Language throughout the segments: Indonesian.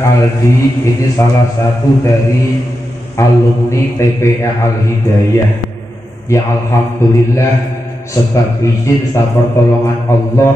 Aldi ini salah satu dari alumni TPA Al-Hidayah ya, alhamdulillah sebab izin dan pertolongan Allah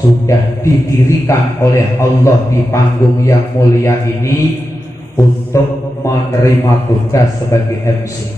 sudah didirikan oleh Allah di panggung yang mulia ini untuk menerima tugas sebagai MC.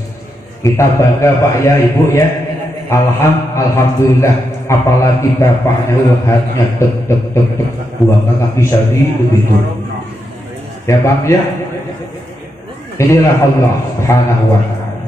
Kita bangga Pak ya Ibu ya, alhamdulillah, apalagi bapaknya hatinya deg buang nggak bisa begitu ya Bang ya. Inilah Allah Subhanahu wa ta'ala.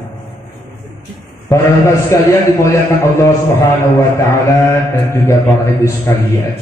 Para bapak sekalian dimuliakan Allah Subhanahu wa ta'ala dan juga para ibu sekalian.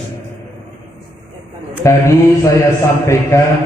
Tadi saya sampaikan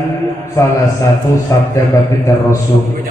salah satu sabda baginda Rasul,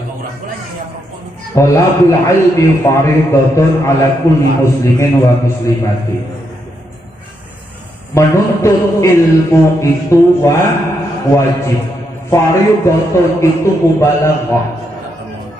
talabul ilmi fardhatun ala kulli muslimin wa muslimatin. Menuntut ilmu itu wajib. Fardhatun itu mubalaghah,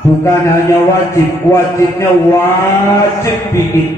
bukan hanya wajib, wajibnya wajib bikin,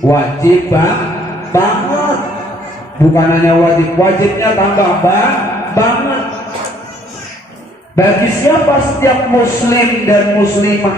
wajib banget, bukan hanya wajib, wajibnya tambah banget. Bagi siapa? Setiap muslim dan muslimah,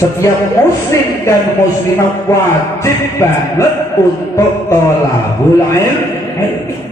setiap muslim dan muslimah wajib banget untuk thalabul ilmi.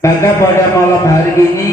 Maka pada malam hari ini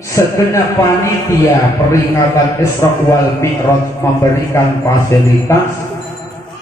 segenap panitia peringatan Isra wal Mi'raj memberikan fasilitas,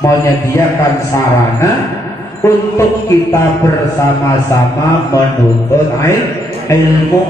menyediakan sarana untuk kita bersama-sama menuntut ilmu.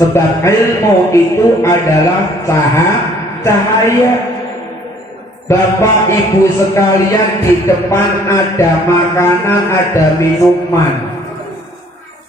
Sebab ilmu itu adalah cahaya. Bapak Ibu sekalian, di depan ada makanan, ada minuman.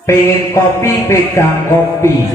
Pengen kopi, pegang kopi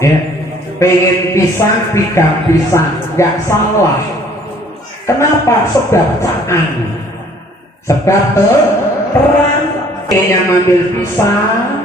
ya. Pengen pisang, pegang pisang, gak salah. Kenapa? Sebab terang, sebab terang. Yang ngambil pisang,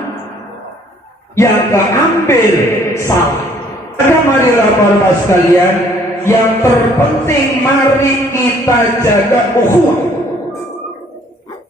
yang gak ambil salah. Maka marilah para sekalian, yang terpenting mari kita jaga ukhuwah.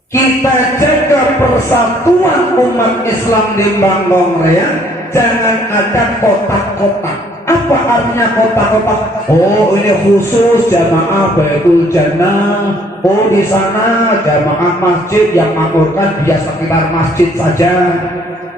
Kita jaga persatuan umat Islam di Bangkong Raya. Jangan ada kotak-kotak. Apa artinya kotak-kotak? Oh, ini khusus jamaah Baitul Jannah. Oh, di sana jamaah masjid yang memakmurkan biar sekitar masjid saja.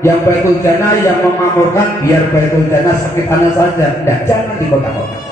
Yang Baitul Jannah yang memakmurkan biar Baitul Jannah sekitarnya saja. Tidak, jangan di kotak-kotak.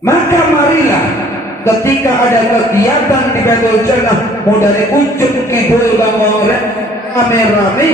Maka marilah ketika ada kegiatan di Baitul Jannah, mau dari ujung kidul Bangkong rame-rame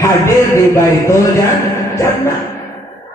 hadir di Baitul Jannah.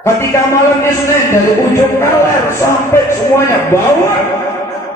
Ketika malam Isnin dari ujung Kaler sampai semuanya bawa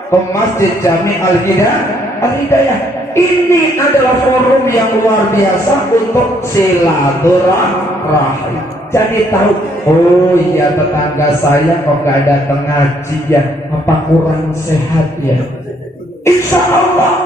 ke Masjid Jami Al-Hidayah. Ini adalah forum yang luar biasa untuk silaturahim. Jadi tahu, oh iya tetangga saya kok gak datang ngaji ya, apa kurang sehat ya? Insya Allah.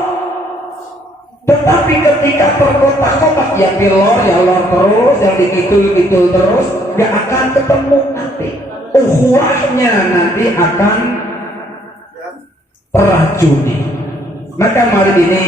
Tetapi ketika terkotak-kotak, yang di lor terus, yang dikidul terus, gak akan ketemu nanti. Ukhuwahnya nanti akan teracuni. Maka mari ini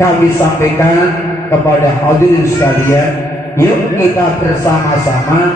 kami sampaikan kepada hadirin sekalian, yuk kita bersama-sama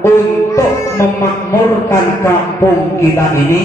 untuk memakmurkan kampung kita ini.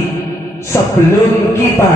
Sebelum kita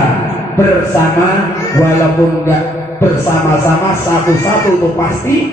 bersama, walaupun enggak bersama-sama, satu-satu itu pasti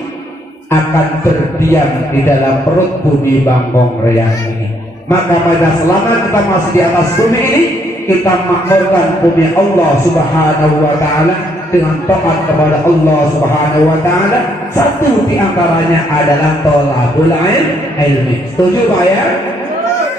akan berdiam di dalam perut bumi Bangkong Raya ini. Maka pada selama kita masih di atas bumi ini, kita makmurkan bumi Allah Subhanahu wa ta'ala dengan taat kepada Allah Subhanahu wa ta'ala. Satu di antaranya adalah thalabul ilmi. Setuju Pak ya?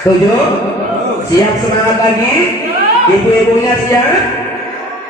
Setuju? Siap semangat lagi? Ibu-ibunya siap?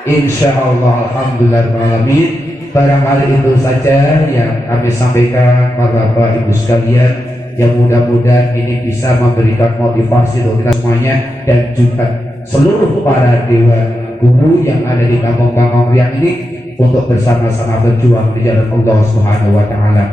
Insya Allah, alhamdulillahirrahmanirrahim. Barangkali itu saja yang kami sampaikan kepada Bapak Ibu sekalian, yang mudah-mudahan ini bisa memberikan motivasi untuk kita semuanya dan juga seluruh para dewan guru yang ada di kampung-kampung Riang ini untuk bersama-sama berjuang di jalan Allah Subhanahu wa taala.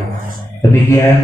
Demikian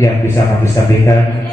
yang bisa kami sampaikan.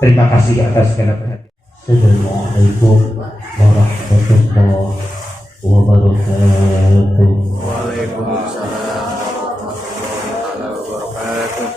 Terima kasih atas segala perhatian. Assalamualaikum warahmatullahi wabarakatuh. Waalaikumsalam warahmatullahi wabarakatuh.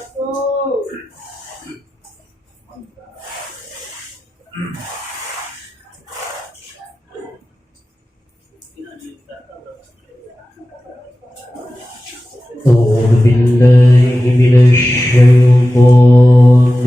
أعوذ بالله من الشيطان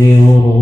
الرجيم.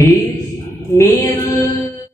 بسم الله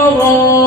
الرحمن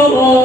الرحيم.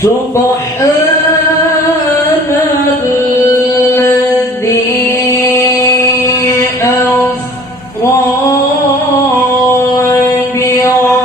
سبحان الذي أسرى بعبده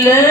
ليلا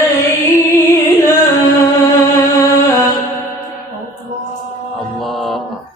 Allah.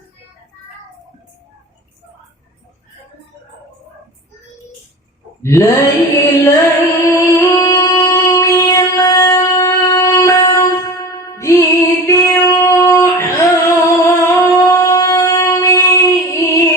ليلا من المسجد الحرام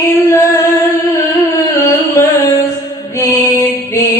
إلى المسجد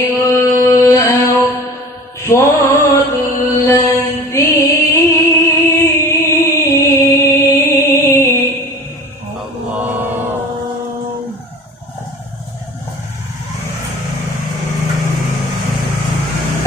الأقصى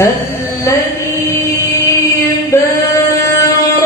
الذي باركنا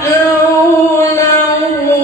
حوله لنريه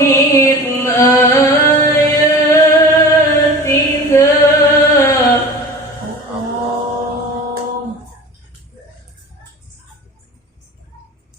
من آياتنا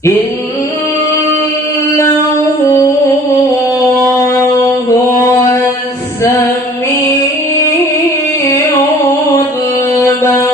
إنه هو السميع البصير.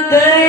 وآتينا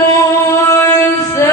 موسى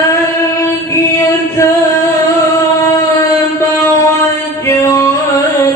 الكتاب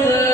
وجعلناه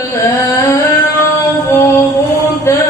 هدى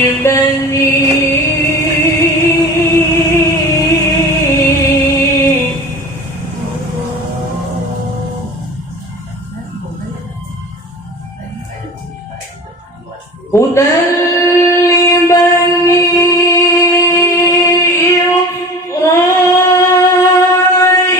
لبني هدى لبني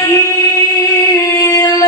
إسرائيل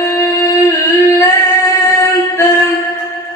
ألا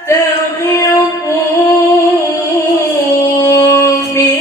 تتخذوا من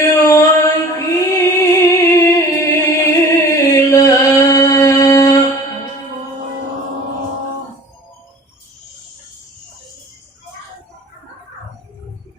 دوني وكيلا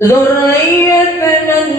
ذرية من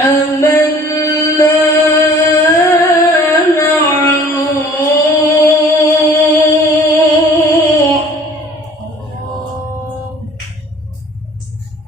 حملنا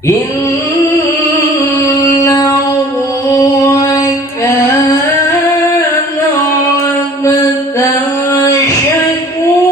إنه كان عبدا شكورا.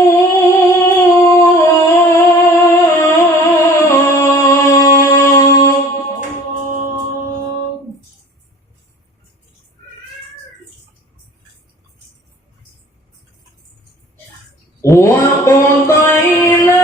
وقضينا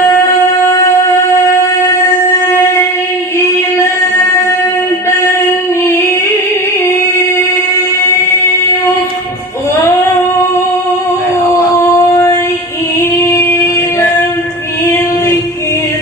إلى بني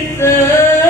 إسرائيل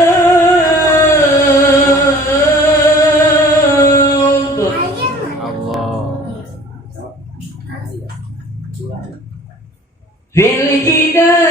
في الكتاب في الكتاب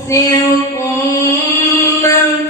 لتفسدن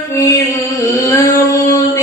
في الأرض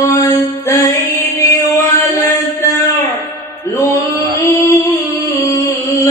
مرتين ولتعلن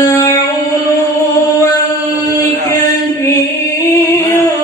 علوا كبيرا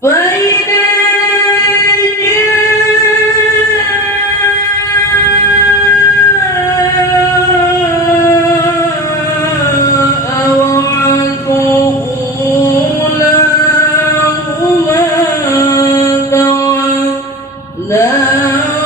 فإذا جاء وعد أولاهما بعثنا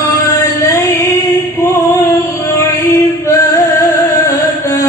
عليكم عبادا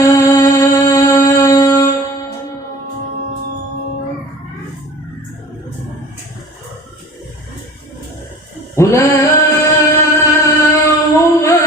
أولاهما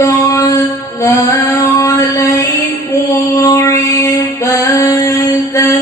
بعثنا عليكم عبادا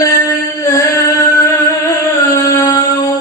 لنا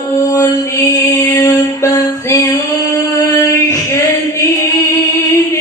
أولي بأس شديد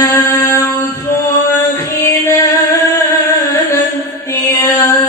فجاسوا خلال الديار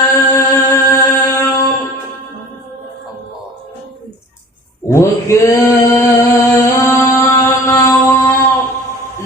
وكان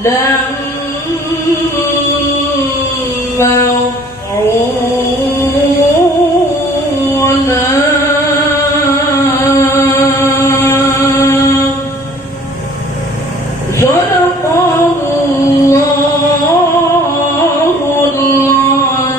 وعدا مفعولا صدق الله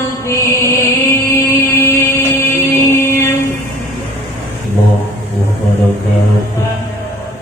العظيم.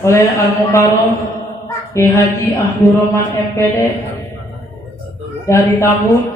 Oleh Al-Mukarram Ki Haji Abdul Rahman MPD dari Tambun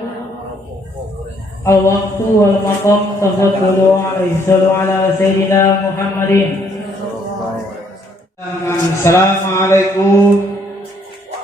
Al-Waqtu wal Maqam Tafadhalu alaihi sallu ala Sayyidina Muhammadin. Assalamualaikum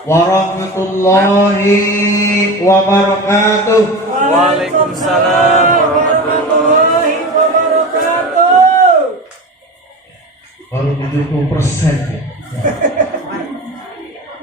warahmatullahi wabarakatuh. Waalaikumsalam warahmatullahi Baru 70% ya.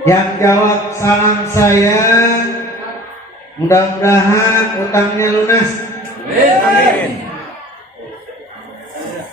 Yang jawab salam saya, mudah-mudahan utangnya lunas. Amin.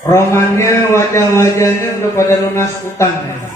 Romannya wajah-wajahnya udah pada lunas utangnya.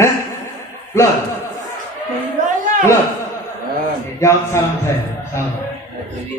Hah? Belum? Belum? Jawab salam saya. Salam.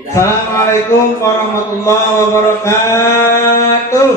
Assalamualaikum warahmatullahi wabarakatuh.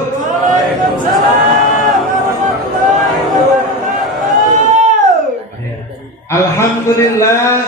Alhamdulillah,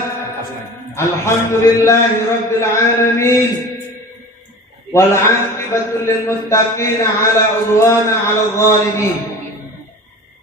alhamdulillahi rabbil alamin, wal aqibatu lil muttaqin ala udwana ala zalimin.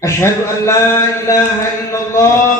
Asyhadu an la ilaha illallah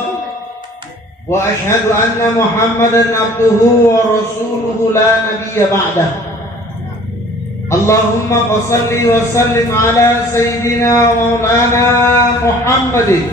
wa asyhadu anna Muhammadan abduhu wa rasuluhu la nabiyya ba'dah. Allahumma salli wa sallim ala sayyidina wa maulana Muhammadin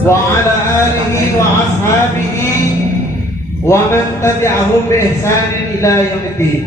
wa ala alihi wa ashabihi wa man tabi'ahum bi ihsanin ila yaumiddin.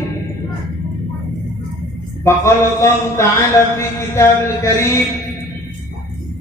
Faqala Allah ta'ala fi kitabil karim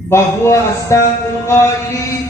fa huwa asdaqul qailin.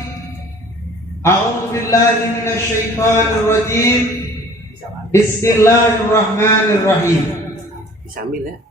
A'udzu billahi minasy syaithanir rajim. Bismillahirrahmanirrahim.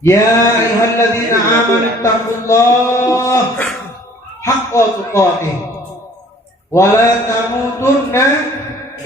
Ya ayyuhalladzina amanu taqullaha haqqa tuqatih wa la tamutunna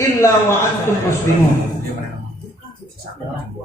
illa wa antum muslimun.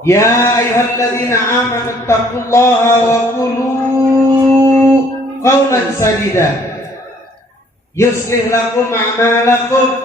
Ya ayyuhalladzina amanu taqullaha wa qulu qawlan sadida yuslih lakum a'malakum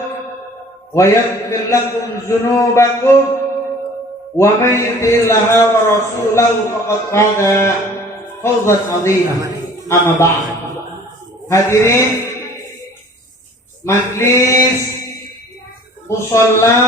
wa yaghfir lakum dzunubakum Wa may yuti'illaha wa rasulahu faqad faza fawzan 'azima. Amma ba'd. Hadirin majlis musalla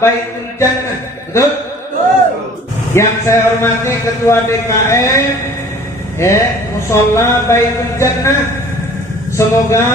Baitul Jannah, betul? Yang saya hormati Ketua DKM musalla Baitul Jannah. Semoga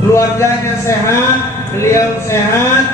keluarganya sehat, beliau sehat,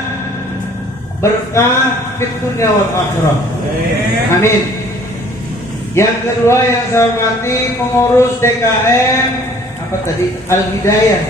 berkah fid dunya wal akhirah. Amin. Yang kedua yang saya hormati pengurus DKM apa tadi? Al Hidayah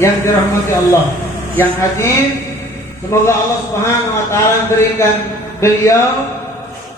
yang dirahmati Allah. Yang hadir, semoga Allah Subhanahu wa taala berikan beliau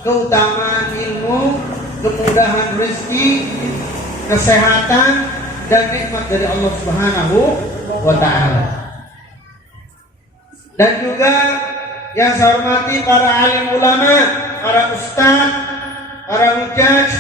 keutamaan ilmu, kemudahan rezeki, kesehatan dan nikmat dari Allah Subhanahu wa taala. Dan juga yang saya hormati para alim ulama, para ustaz, para hujjaj,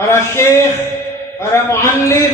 para syekh, para muallim,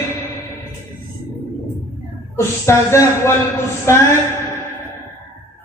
ustazah wal ustaz,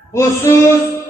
khusus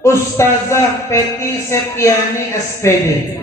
Ustazah Peti Septiani SPD.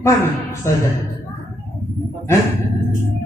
Mana ustazah?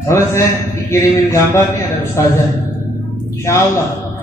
Soalnya saya dikirimin gambar nih ada ustazah. Insyaallah.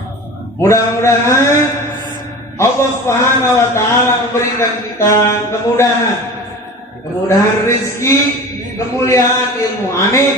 Mudah-mudahan Allah Subhanahu wa taala memberikan kita kemudahan rezeki, kemuliaan ilmu. Amin.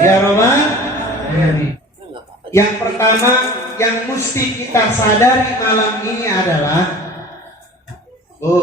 Ya rabbal alamin. Yang pertama yang mesti kita sadari malam ini adalah, Bu,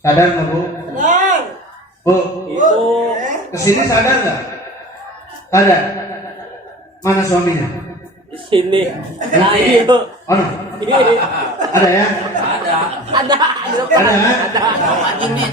sadar nggak Bu? Sadar. Bu, kesini sadar nggak? Sadar. Mana suaminya? Di sini. Oh, no. Ada ya? Ada.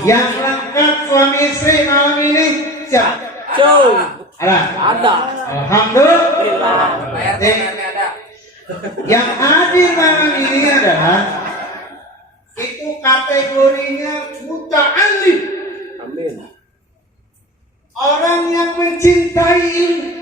Yang lengkap suami istri malam ini siapa? Ada. Alhamdulillah. Yang hadir malam ini adalah itu kategorinya muta'allim. Amin. Orang yang mencintai ilmu.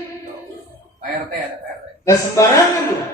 PRT ada PRT. Gak sembarangan loh.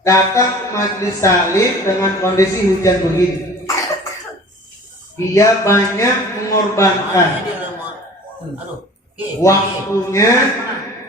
Datang ke majelis taklim dengan kondisi hujan begini. Dia banyak mengorbankan waktunya,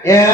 ya.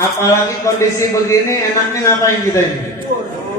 Apalagi kondisi begini, enaknya ngapain kita ini?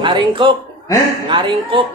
Ngaringkuk. Ngaringkuk.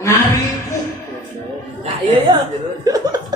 Ya, iya.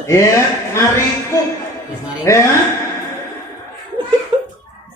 Ya, ngaringkuk. Ya.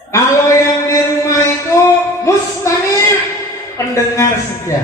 Kalau yang di rumah itu mustami', pendengar setia.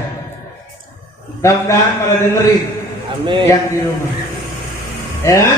Mudah-mudahan pada dengerin. Amin. Yang di rumah. Ya.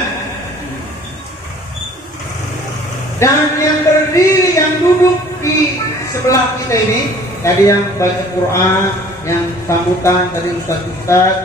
Dan yang berdiri, yang duduk di sebelah kita ini, tadi yang baca Quran, yang sambutan dari ustaz-ustaz,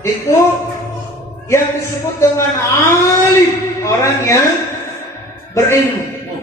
itu yang disebut dengan alim, orang yang berilmu,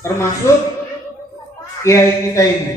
termasuk kiai kita ini,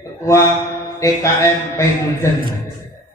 ketua DKM Baitul Jannah.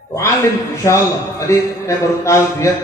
Itu alim, insyaallah. Tadi saya baru tahu dia,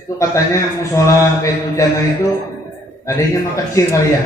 itu katanya musola Baitul Jannah itu adanya mah kecil kali ya,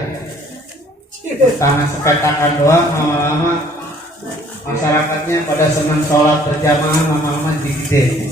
tanah sepetakan doang, lama-lama masyarakatnya pada senang sholat berjamaah, lama-lama gede,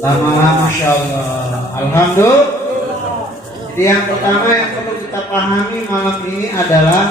lama-lama masya Allah, alhamdulillah. Jadi yang pertama yang perlu kita pahami malam ini adalah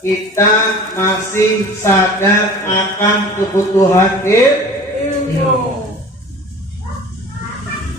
kita masih sadar akan kebutuhan ilmu.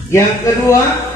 Yang kedua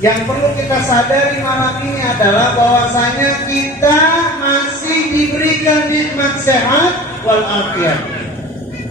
yang perlu kita sadari malam ini adalah bahwasanya kita masih diberikan nikmat sehat wal afiat,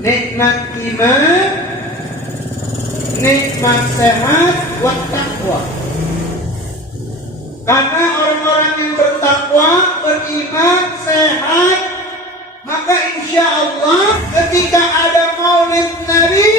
nikmat iman, nikmat sehat wat taqwa. Karena orang-orang yang bertakwa, beriman, sehat, maka insya Allah ketika ada maulid Nabi,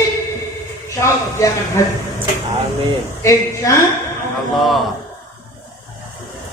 insya Allah dia akan hadir. Amin. Insya Allah.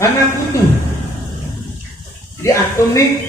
Karena butuh. Jadi antum nih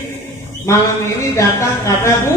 malam ini datang karena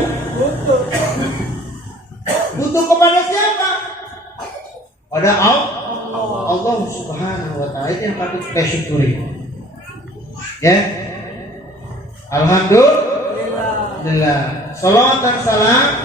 butuh kepada siapa? Pada Allah Subhanahu wa taala. Itu yang patut kita syukuri. Ya. Alhamdulillah. Salawat dan salam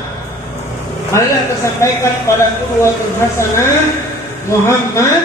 Marilah kita sampaikan pada qudwatul hasanah Muhammad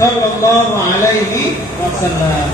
sallallahu alaihi wasallam.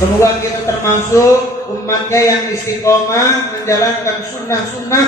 Semoga kita termasuk umatnya yang istiqomah menjalankan sunnah-sunnah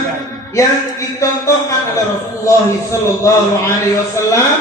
yang dicontohkan oleh Rasulullah sallallahu alaihi wasallam,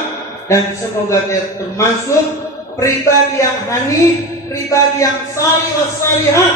dan semoga kita termasuk pribadi yang hanif, pribadi yang salih wassalihah,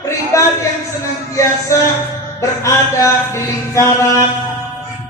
pribadi yang senantiasa berada di lingkaran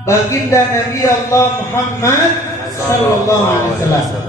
baginda Nabi Allah Muhammad sallallahu alaihi wasallam.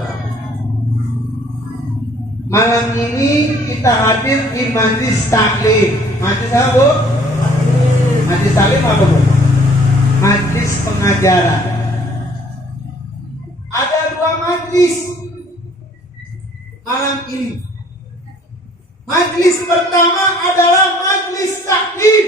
Malam ini kita hadir di majlis taklim. Majlis apa, Bu? Majlis taklim apa, Bu? Majlis pengajaran. Ada dua majlis malam ini. Majlis pertama adalah majlis taklim.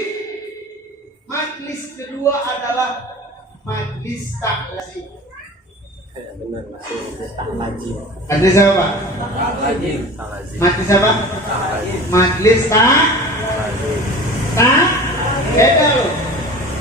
Majlis kedua adalah majlis taklim. Benar, masih tak lajim. Majlis apa? Lajim. Majlis apa? Majlis beda loh.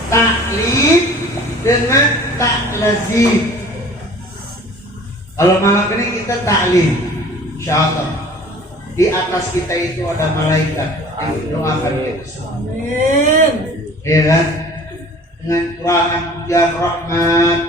Taklim dengan taklazim. Kalau malam ini kita taklim, insyaallah. Di atas kita itu ada malaikat yang mendoakan kita semua. Amin. Iya kan? Dengan Quran pujian rahmat,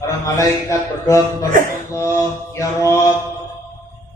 para malaikat berdoa kepada Allah, ya Rabb,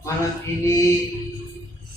malam ini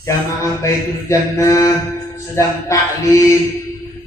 jamaah Baitul Jannah sedang taklim,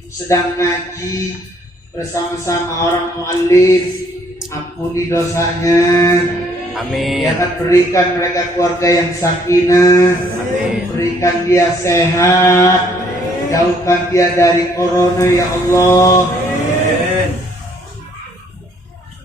sedang ngaji bersama-sama orang mu'allif, ampuni dosanya. Amin. Ya kan, berikan mereka keluarga yang sakinah. Amin. Berikan dia sehat. Jauhkan dia dari corona ya Allah. Amin.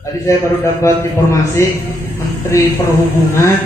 Tadi saya baru dapat informasi Menteri Perhubungan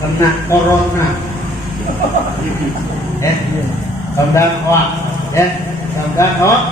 kena corona. Mudah-mudahan hoax. Mudah-mudahan hoax.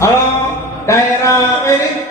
Kalau daerah apa ini?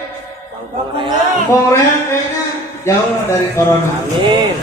Korea kayaknya jauh dari corona. Amin.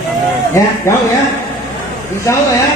Ya, jauh ya. Insya Allah ya.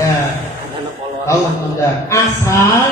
Ya. Allah mudah. Asal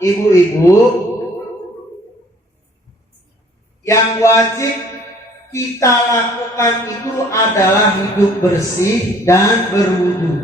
ibu-ibu yang wajib kita lakukan itu adalah hidup bersih dan berwudu.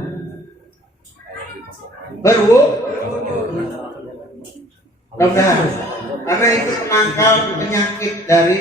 Mudah-mudahan. Karena itu penangkal penyakit dari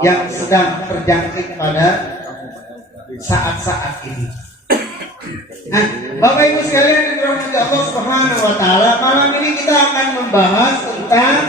yang sedang terjangkit pada saat-saat ini. Nah, Bapak Ibu sekalian yang dirahmati Allah Subhanahu wa taala, malam ini kita akan membahas tentang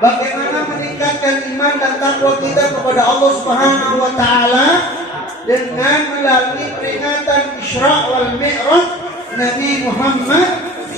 bagaimana meningkatkan iman dan takwa kita kepada Allah Subhanahu wa taala dengan melalui peringatan Isra wal Mi'raj Nabi Muhammad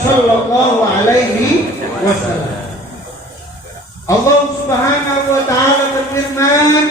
sallallahu alaihi wasallam. Allah Subhanahu wa taala berfirman,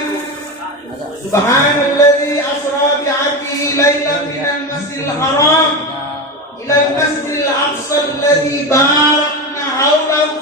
Subhanalladzi asra bi'abdihi lailan minal masjidil haram ila al-masjidil aqsa alladzi barakna hawlahu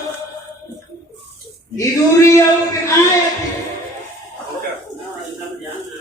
linuriyahu min ayatihi.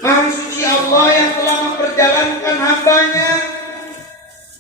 Maha suci Allah yang telah memperjalankan hambanya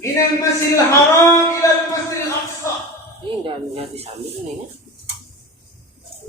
minal masjidil haram ila al-masjidil aqsa. Ini enggak melihat di samping ini ya.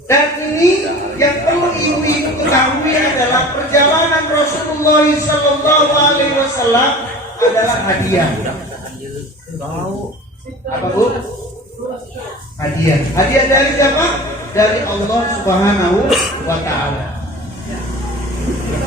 Dan ini yang perlu ibu-ibu ketahui adalah perjalanan Rasulullah sallallahu alaihi wasallam adalah hadiah. Apa, Bu? Hadiah. Hadiah dari siapa? Dari Allah Subhanahu wa taala.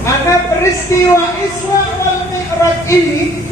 Maka peristiwa Isra wal Mi'raj ini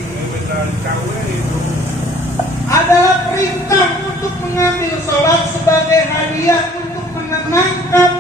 adalah perintah untuk mengambil salat sebagai hadiah untuk menenangkan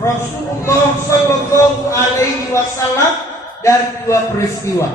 Rasulullah sallallahu alaihi wasallam dari dua peristiwa.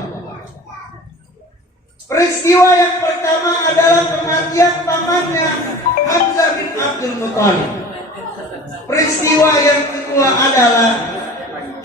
Peristiwa yang pertama adalah kematian pamannya Hamzah bin Abdul Muthalib. Peristiwa yang kedua adalah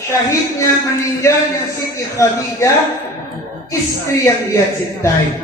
syahidnya, meninggalnya Siti Khadijah, istri yang dia cintai.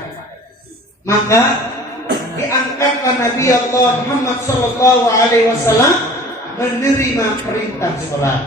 Maka diangkatkan Nabi Allah Muhammad sallallahu alaihi wasallam menerima perintah sholat.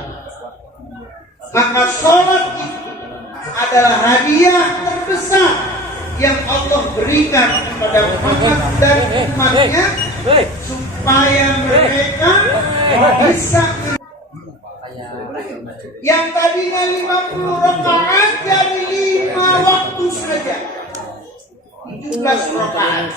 Maka sholat itu adalah hadiah terbesar yang Allah berikan kepada Muhammad dan umatnya supaya mereka bisa yang tadinya 50 rakaat jadi 5 waktu saja, 17 rakaat.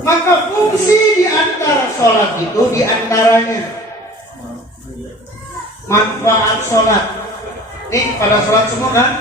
Maka fungsi di antara sholat itu diantaranya manfaat sholat. Nih pada sholat semua kan?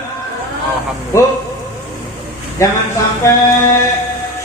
Bu, jangan sampai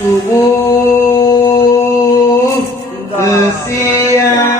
subuh kesiangan,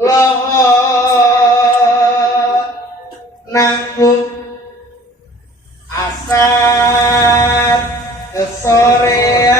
lohor nanggung, asar kesorean,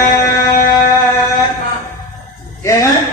ya kan?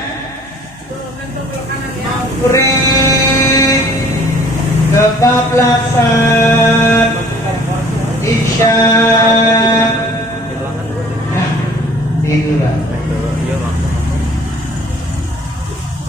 Maghrib kebablasan, isya, tiduran.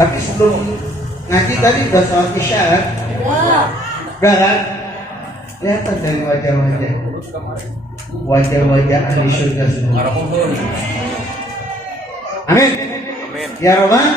Tapi sebelum ngaji tadi udah sholat isya kan? Udah kan? Kelihatan dari wajah-wajah ahli surga semua. Amin. Ya Roman.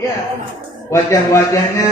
Ya, wajah-wajahnya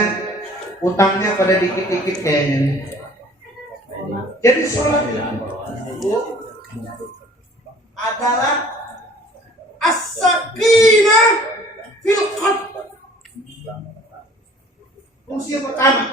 utangnya pada dikit-dikit kayaknya. Jadi sholat itu adalah as-sakinah fil qalb. Fungsi yang pertama,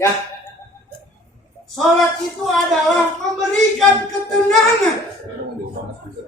ya, sholat itu adalah memberikan ketenangan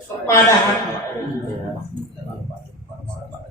kepada hati.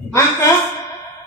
Maka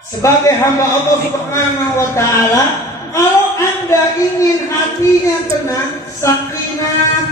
sebagai hamba Allah Subhanahu wa taala, kalau Anda ingin hatinya tenang, sakinah,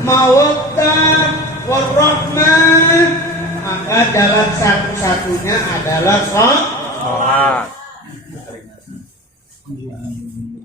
mawaddah, warahmah, maka jalan satu-satunya adalah sholat.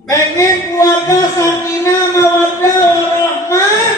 Pengen keluarga sakinah, mawaddah, warahmah?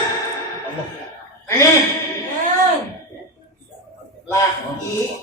Pengen? Laki.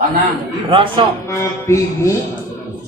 Anang, rosok. Bini.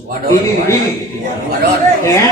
Wadon. Ini. Wadon. Ya.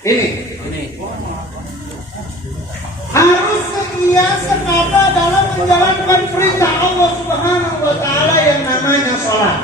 Ini. Harus setia sekata dalam menjalankan perintah Allah Subhanahu wa taala yang namanya sholat.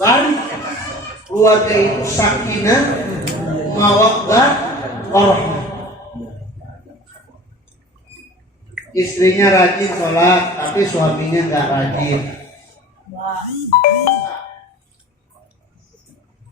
Baru keluarga itu sakinah, mawaddah, warahmah. Istrinya rajin sholat, tapi suaminya nggak rajin.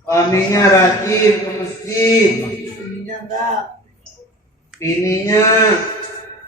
Suaminya rajin ke masjid, bininya enggak. Bininya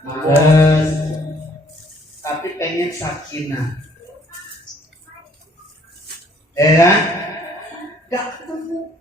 males, tapi pengen sakinah. Ya kan? Nggak ketemu.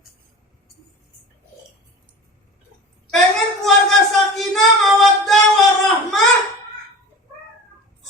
Pengen keluarga sakinah, mawaddah, warahmah.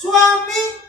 Suami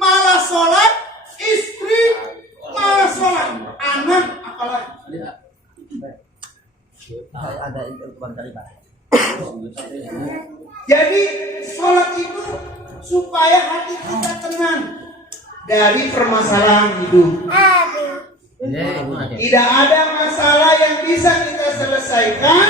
malah sholat, istri malah sholat, anak apalagi. Jadi sholat itu supaya hati kita tenang dari permasalahan hidup. Tidak ada masalah yang bisa kita selesaikan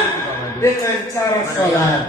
dengan cara sholat.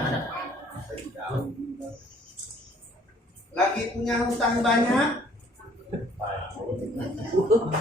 Lagi punya hutang banyak, udah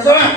sholat.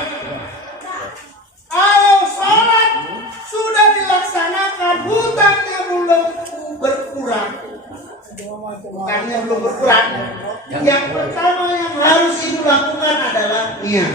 Kalau sholat sudah dilaksanakan, hutangnya belum berkurang. Yang pertama yang harus ibu lakukan adalah niat,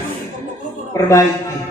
perbaiki.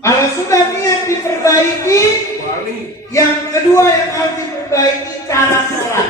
Kalau sudah niat diperbaiki, yang kedua yang harus diperbaiki cara sholat.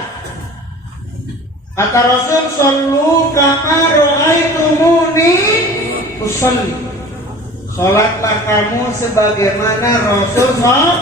Kata Rasul, "Shollu kama ra'aitumuni usolli." Sholatlah kamu sebagaimana Rasul sholat.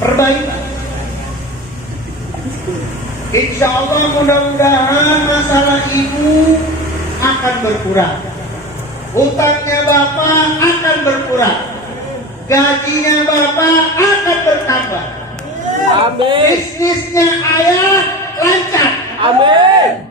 Perbaiki. Insya Allah mudah-mudahan masalah ibu akan berkurang, utangnya bapak akan berkurang, gajinya bapak akan bertambah, Amin. bisnisnya ayah lancar. Amin.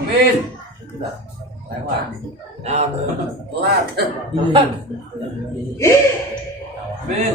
Amin. Lewat. Nah, kelar. Ih, Amin.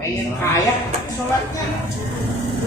pengen kaya sholatnya.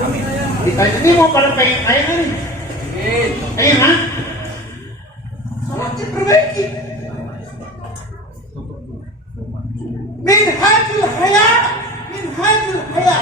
Amin. Ditanya ini mau pada pengen kaya kan? Amin. Pengen ha? Sholatnya perbaiki. Minhajul haya, minhajul haya,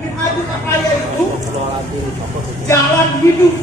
minhajul haya itu jalan hidup.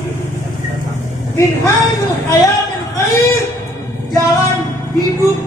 Minhajul haya min khair, jalan hidup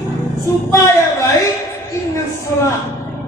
supaya baik. Inna sholat,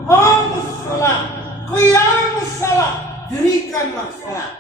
qamus sholat, qiyamus sholat, dirikanlah sholat.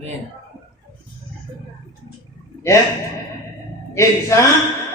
Amin. Ya, insya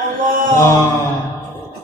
Allah.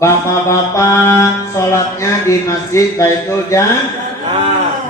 Bapak-bapak sholatnya di masjid Baitul Jannah.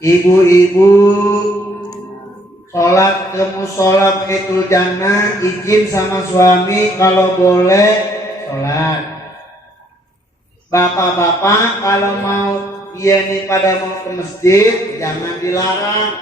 Ibu-ibu sholat ke musola Baitul Jannah, izin sama suami kalau boleh sholat. Bapak-bapak kalau mau dia nih pada mau ke masjid jangan dilarang.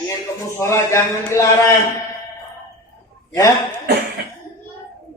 Ingin ke musola jangan dilarang. Ya.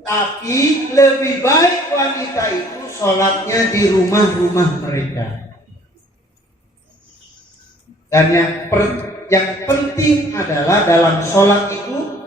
Tapi lebih baik wanita itu sholatnya di rumah-rumah mereka. Dan yang penting adalah dalam sholat itu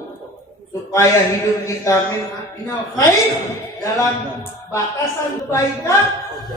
supaya hidup kita minal khair dalam batasan kebaikan,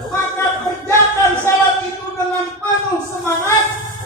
maka kerjakan sholat itu dengan penuh semangat.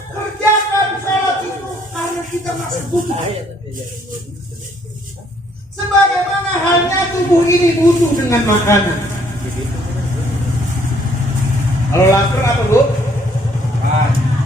Kerjakan sholat itu karena kita masih butuh. Sebagaimana halnya tubuh ini butuh dengan makanan. Kalau lapar apa bu?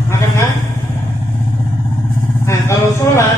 Makan kan? Nah kalau sholat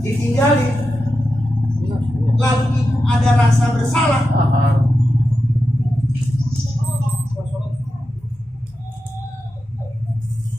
ditinggalin, lalu itu ada rasa bersalah.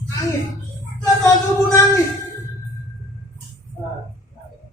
Nangis, gagal tubuh nangis.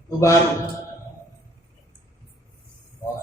Itu baru.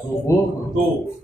Subuh tuh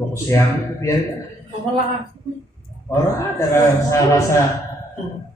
waktu siang itu biar orang ada rasa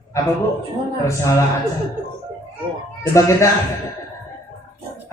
apa bu bersalah aja sebagian dah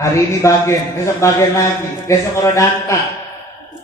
hari ini bagian besok bagian lagi besok orang danta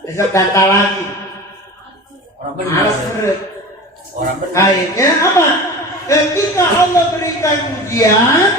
besok danta lagi Orang malas benar. bener Orang benar. akhirnya apa ketika Allah berikan ujian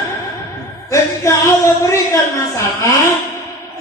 ketika Allah berikan masalah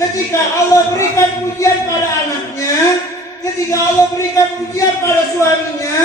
ketika Allah berikan ujian pada anaknya, ketika Allah berikan ujian pada suaminya,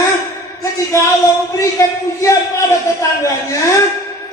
ketika Allah berikan ujian pada tetangganya,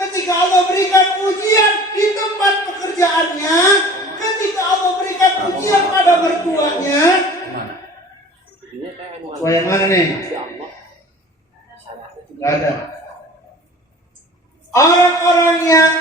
ketika Allah berikan ujian di tempat pekerjaannya, ketika Allah berikan ujian pada mertuanya. Yang mana nih? Gak ada. Orang-orang yang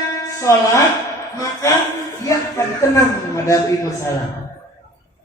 sholat maka dia akan tenang menghadapi masalah.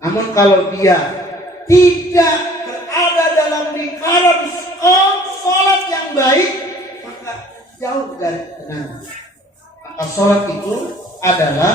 Namun kalau dia tidak berada dalam lingkaran sholat yang baik, maka jauh dari tenang. Maka sholat itu adalah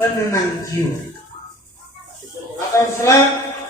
penenang jiwa. Atau salam,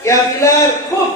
ya Bilal, kum,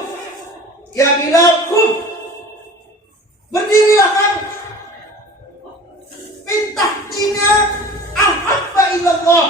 ya Bilal, kum, berdirilah kamu. Mintahtinya ahabba ilallah.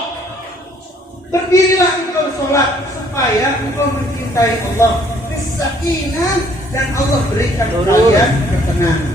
Berdirilah engkau sholat supaya engkau mencintai Allah. Kesakinah dan Allah berikan kalian ketenangan.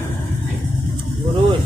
Lurus.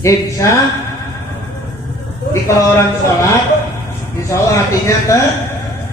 Insya di kalau orang sholat, insya Allah hatinya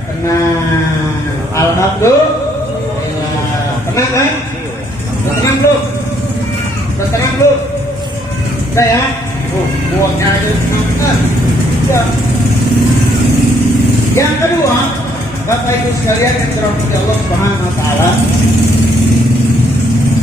tenang. Alhamdulillah. Tenang kan? Tenang belum? Tenang belum? Udah ya? Buahnya aja semangat. Udah. Yang kedua, Bapak Ibu sekalian yang dirahmati Allah Subhanahu wa taala,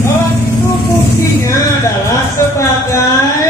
sholat itu fungsinya adalah sebagai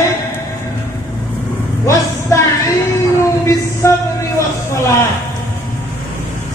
wasta'inu bis-sabri was-shalah,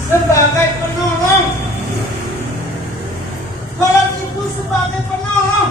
sebagai penolong. Sholat itu sebagai penolong.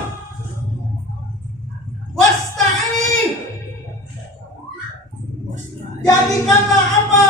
Wasta'in, jadikanlah apa?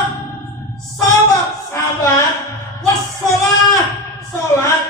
Sabar, wassalah, sholat,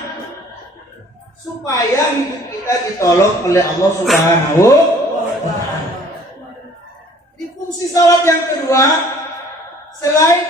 supaya hidup kita ditolong oleh Allah Subhanahu wa ta'ala.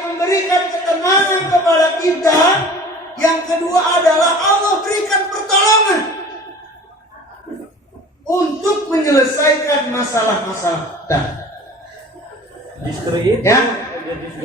memberikan ketenangan kepada kita. Yang kedua adalah Allah berikan pertolongan untuk menyelesaikan masalah-masalah kita. Ya,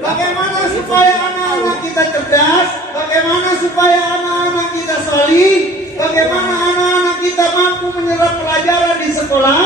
bagaimana supaya anak-anak kita cerdas, bagaimana supaya anak-anak kita salih, bagaimana anak-anak kita mampu menyerap pelajaran di sekolah,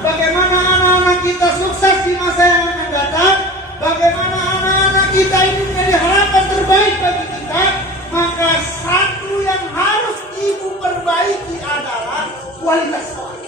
bagaimana anak-anak kita sukses di masa yang akan datang, bagaimana anak-anak kita ini menjadi harapan terbaik bagi kita. Maka satu yang harus ibu perbaiki adalah kualitas sekolah.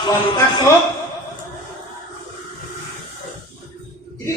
Kualitas sekolah. Jadi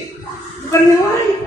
bukan yang lain.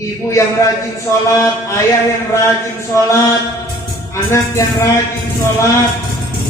Ibu yang rajin sholat, ayah yang rajin sholat, anak yang rajin sholat,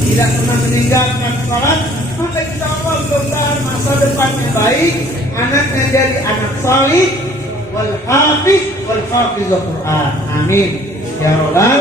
tidak pernah meninggalkan sholat, maka insya Allah mudah-mudahan masa depannya baik, anaknya jadi anak salih, wal hafiz wal hafizul Quran. Amin ya rabbal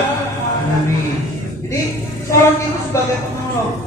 alamin. Jadi sholat itu sebagai penolong.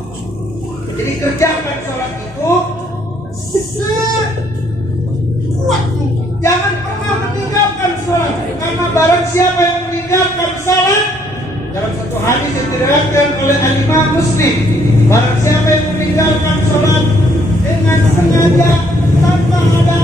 Jadi kerjakan sholat itu sekuat mungkin. Jangan pernah meninggalkan sholat, karena barang siapa yang meninggalkan sholat, dalam satu hadis yang diriwayatkan oleh Imam Muslim, barang siapa yang meninggalkan sholat dengan sengaja tanpa ada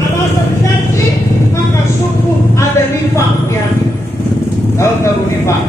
alasan syar'i, maka sungguh ada nifaq di hati. Tahu nifaq?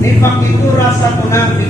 Nifaq itu rasa munafik.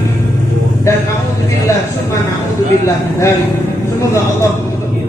Dan a'udzubillah summa na'udzubillah dari semoga Allah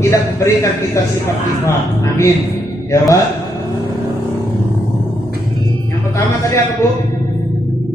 tidak memberikan kita sifat nifaq. Amin. Ya Allah. Yang pertama tadi apa, Bu?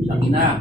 Sakinah.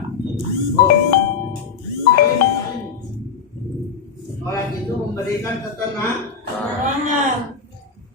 Sholat itu memberikan ketenangan.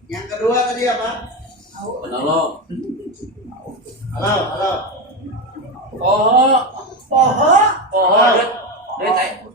Yang kedua tadi apa? Penolong. Halo. Pohon.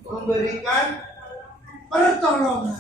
Memberikan pertolongan.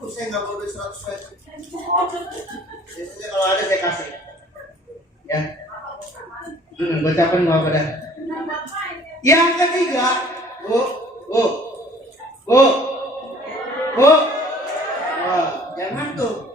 Saya nggak boleh 100%. Biasanya kalau ada saya kasih. Ya. Bacakan nggak pada. Yang ketiga, Bu. Wah, jangan tuh.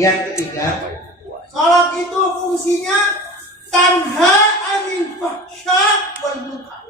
Yang ketiga, salat itu fungsinya tanha anil fahsya wal munkar.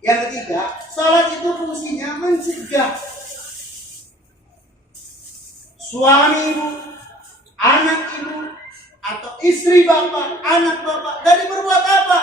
Yang ketiga, salat itu fungsinya mencegah suami ibu, anak ibu, atau istri bapak, anak bapak dari berbuat apa?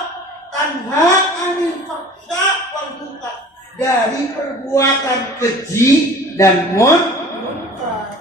Tanha anil fahsya wal munkar, dari perbuatan keji dan munkar.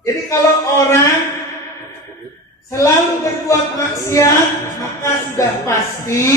Jadi kalau orang selalu berbuat maksiat, maka sudah pasti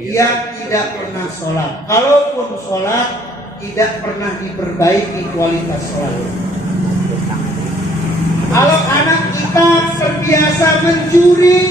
dia tidak pernah sholat. Kalaupun sholat, tidak pernah diperbaiki kualitas sholat. Kalau anak kita terbiasa mencuri,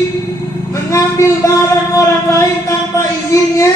mengambil barang orang lain tanpa izinnya,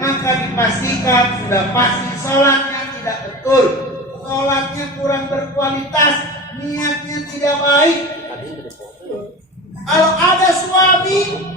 maka dipastikan sudah pasti sholatnya tidak betul. Sholatnya kurang berkualitas, niatnya tidak baik. Kalau ada suami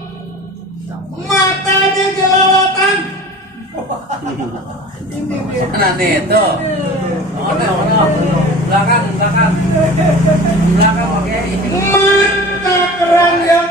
matanya jelalatan, Nanti itu. Belakang. Oke. mata keranjang,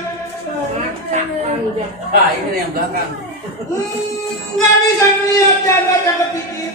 Ini yang belakang. nggak bisa melihat jaga pikir,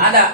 Ada.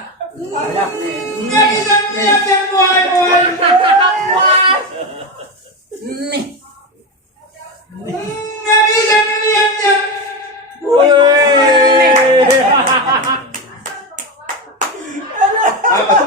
nggak bisa melihat yang buai-buai, Nih. nggak bisa melihat yang apa?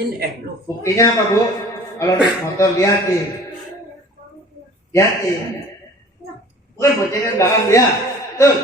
Ini lu. Buktinya apa, Bu? Kalau naik motor lihatin. Bukan bocengan belakang dia. Betul.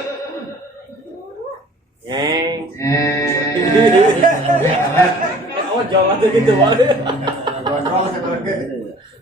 Oh jangan gitu banget.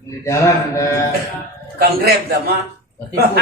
Di jalan ada Kang Grab sama. Kang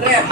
Grab.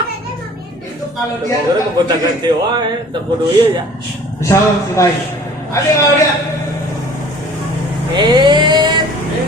itu kalau dia Orang kebotakan dewa terbodoh ya. Salam si baik. Ada kalau dia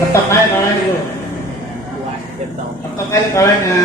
tetap aja kalau dulu. Atau kayak kalanya?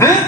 Hah?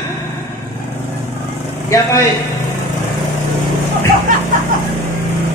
Ya baik.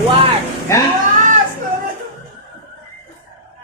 Kuat. Ya.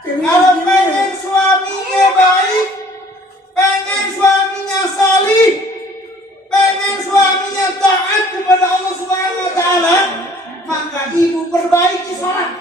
Kalau pengen suaminya baik, pengen suaminya salih, pengen suaminya taat kepada Allah Subhanahu wa taala, maka ibu perbaiki sholat.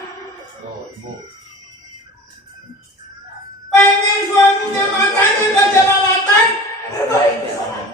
Pengen suaminya matanya gak jelalatan, perbaiki sholat.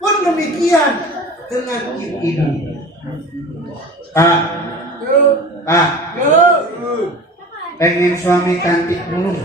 Pun demikian dengan ibu. Kak, pengen suami cantik mulu.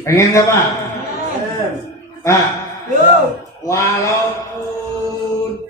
Pengen gak Pak? Pak, walaupun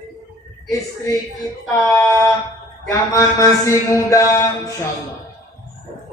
istri kita zaman masih muda, Insya Allah,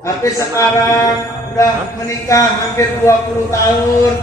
tapi sekarang udah menikah hampir 20 tahun,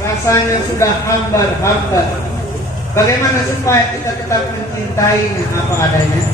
rasanya sudah hambar-hambar. Bagaimana supaya kita tetap mencintainya apa adanya?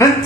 Hah?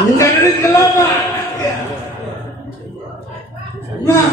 Enggak ada kelapa. Nah,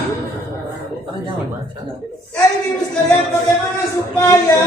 ini sekalian bagaimana supaya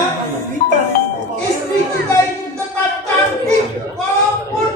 istri kita ini tetap cantik walaupun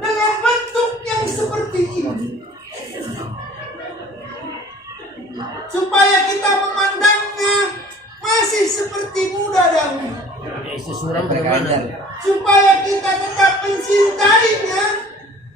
dengan bentuk yang seperti ini, supaya kita memandangnya masih seperti muda dahulu, supaya kita tetap mencintainya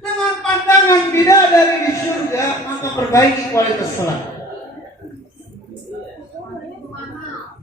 dengan pandangan bidadari di surga, maka perbaiki kualitas sholat.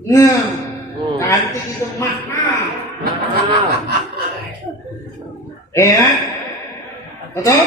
Nah, cantik itu mahal. Kan? Betul?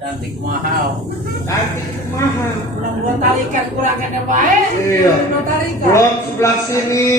Cantik mahal. Cantik itu mahal. Belum tarikan kurang kena baik. Iya. Blok sebelah sini,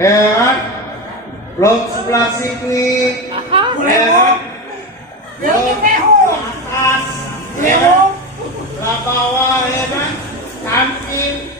kan? Blok sebelah sini, kan? Blok atas, kan? Sebelah bawah, ya kan? Samping,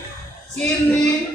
sini.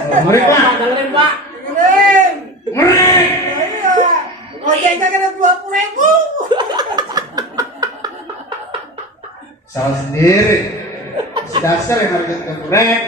Mereka, Dengerin Pak. mereka. Ojeknya kena 20.000. Salah sendiri. Si dasar yang harga kekurek.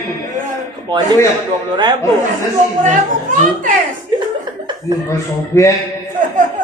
Pokoknya ya. 20.000. 20.000 protes. Ini bukan sobiek.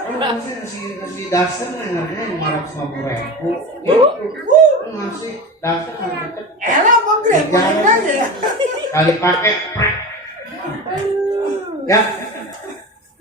Kalau ngasih dasar yang harganya 550.000. Ngasih dasar harga Elah mau grepain aja. kali pakai. Ya.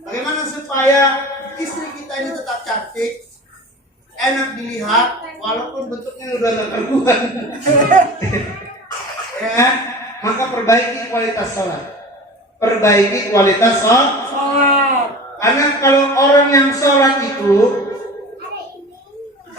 Bagaimana supaya istri kita ini tetap cantik, enak dilihat, walaupun bentuknya udah gak karuan. Ya, maka perbaiki kualitas sholat. Perbaiki kualitas sholat. Karena kalau orang yang sholat itu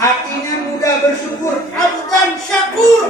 hatinya mudah bersyukur, abdan syakur.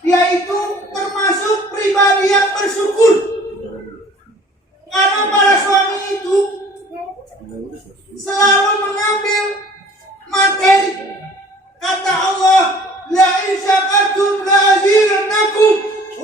Dia itu termasuk pribadi yang bersyukur. Karena para suami itu selalu mengambil materi. Kata Allah, la in syakartum la azidannakum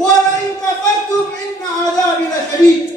wa la in kafartum inna adzabi lasyadid.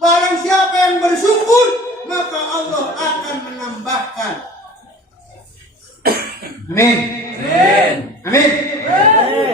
Barang siapa yang bersyukur, maka Allah akan menambahkan. Amin. Amin. Amin.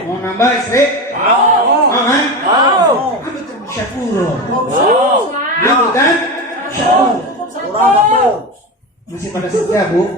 Mau nambah istri? Mau kan? Mau. Apa itu syakur? Mau. Mau kan? Syakur. Masih pada setia Bu?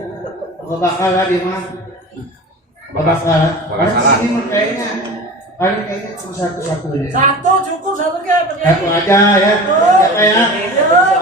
Apa bakal di mah? Apa bakal? Karena sini mah kayaknya paling kayaknya cuma satu aja. Satu cukup satu ke Satu aja ya. Siapa ya?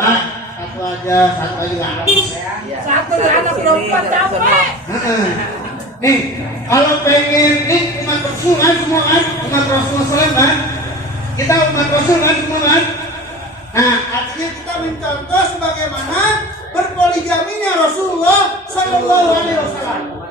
Pak, satu aja nggak habis. Satu anak perempuan capek. Nih, kalau pengen nih umat Rasul kan semua kan, umat Rasulullah SAW kan, kita umat Rasul kan semua kan. Nah, artinya kita mencontoh sebagaimana berpoligaminya Rasulullah Sallallahu Alaihi Wasallam.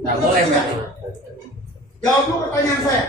Nggak boleh Pak. Jawab dulu pertanyaan saya.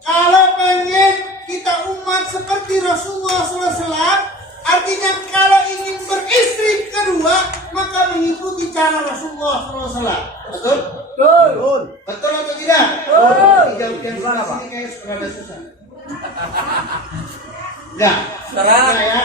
Kalau pengen kita umat seperti Rasulullah SAW, Artinya kalau ingin beristri kedua, maka mengikuti cara Rasulullah SAW. Betul? Betul. Betul atau tidak? Betul. Dijawab yang sebelah sini kayak rada susah. Enggak. Enggak ya?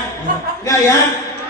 Enggak ya?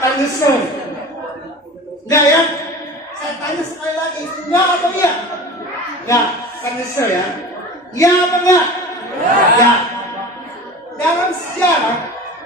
Tanya semua. Enggak ya? Saya tanya sekali lagi, enggak atau iya? Enggak. Tanya semua ya. Iya apa enggak? Ya.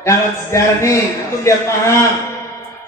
Dalam sejarah nih, itu biar paham.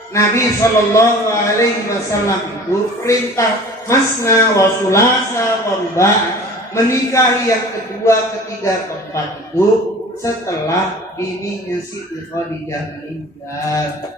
Nabi Shallallahu Alaihi Wasallam itu perintah masna wa sulasa wa ruba', menikahi yang kedua, ketiga, keempat itu setelah bininya Siti Khadijah meninggal.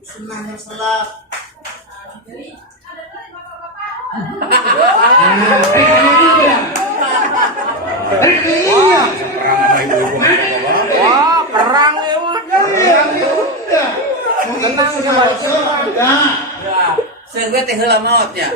Sunnahnya salat. Wah, perang ya mah. Tenang sama enggak. Sing gue teh heula maotnya.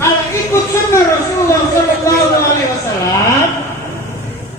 Kalau ikut sunnah Rasulullah Sallallahu Alaihi Wasallam,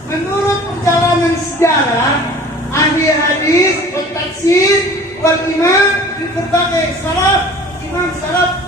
menurut perjalanan sejarah, ahli hadis, pentafsir, wal imam di berbagai salaf, imam salaf,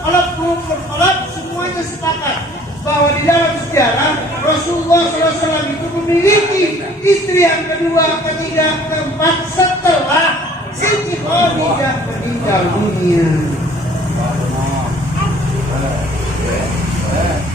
salaf semuanya sepakat bahwa di dalam sejarah Rasulullah SAW itu memiliki istri yang kedua, ketiga, keempat setelah Siti Khadijah meninggal dunia.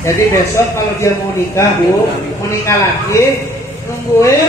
Jadi besok kalau dia mau nikah, Bu, mau nikah lagi, nungguin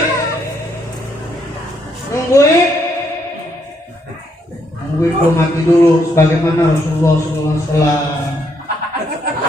belum mati dulu, sebagaimana Rasulullah SAW.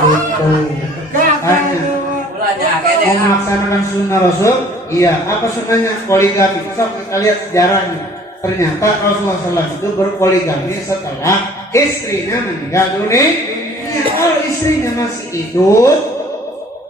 Itu tanya. Mau melaksanakan sunnah Rasul? Iya. Apa sunnahnya? Poligami. So, kita lihat sejarahnya. Ternyata Rasulullah SAW itu berpoligami setelah istrinya meninggal dunia. Kalau istrinya masih hidup,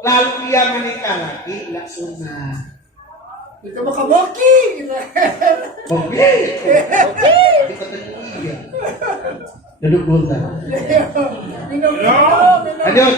lalu dia menikah lagi, tidak sunnah. Itu bakal boki gitu. Boki. Iya. Duduk dulu. Minum dulu. Lanjut.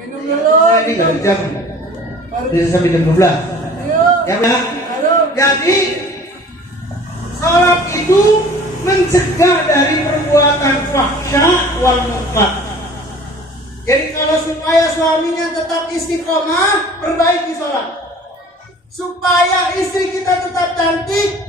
Minum dulu. Ini nggak jam. Bisa sampai jam 12. Ya benar. Jadi salat itu mencegah dari perbuatan fahsya wal munkar. Jadi kalau supaya suaminya tetap istiqomah, perbaiki salat. Supaya istri kita tetap cantik,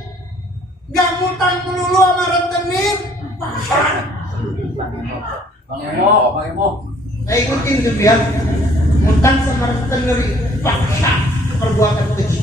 nggak mutang melulu sama rentenir. Bang Emo. Saya ikutin tuh biar mutang sama rentenir fahsya, perbuatan keji.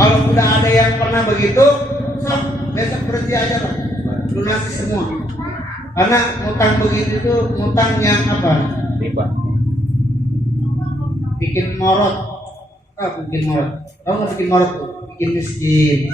Kalau udah ada yang pernah begitu, sok besok berhenti aja lah, lunasi semua. Karena mutang begitu itu mutang yang apa? Riba. Bikin morot. Bikin morot. Tahu nggak bikin morot tuh? Bikin miskin.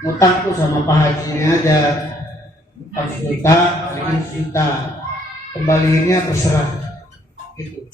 Mutang tuh sama Pak Hajinya aja 4 juta, 5 juta. Kembaliinnya terserah. Gitu.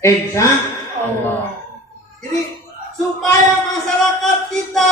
Insya Allah. Jadi supaya masyarakat kita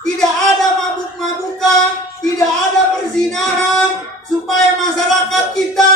tidak ada mabuk-mabukan, tidak ada perzinahan, supaya masyarakat kita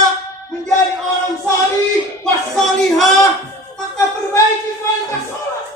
menjadi orang salih, wassalihah, maka perbaiki kualitas sholat.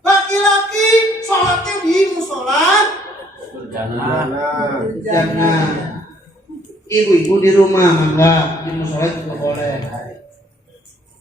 Laki-laki sholatnya di musola, jangan. Ibu-ibu di rumah enggak, di musola juga boleh.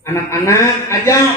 Anak-anak ajak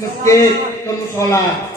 masjid ke musola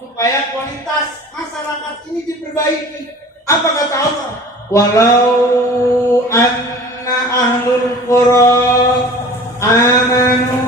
supaya kualitas masyarakat ini diperbaiki. Apa kata Allah? Walau anna ahlul qura amanu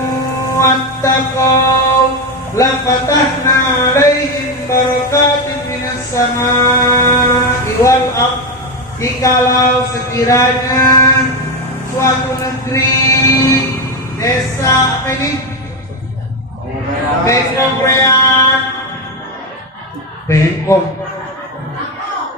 wattaqau la fatahna alaihim barakatin minas samai wal ardh. Jikalau sekiranya suatu negeri, desa apa ini?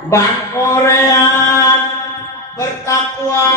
Bangkorean bertakwa,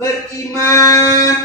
beriman,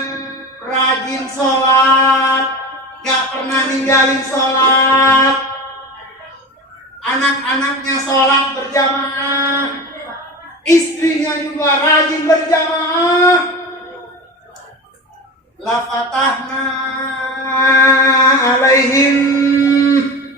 rajin sholat, gak pernah ninggalin sholat, anak-anaknya sholat berjamaah, istrinya juga rajin berjamaah. la fatahna alaihim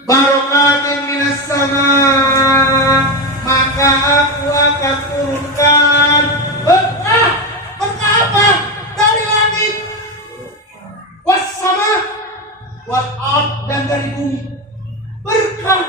barakatin minas sama, maka aku akan turunkan berkah apa? Dari langit, was sama, wal ard, dan dari bumi. Berkah.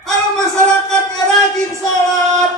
Kalau masyarakatnya rajin sholat,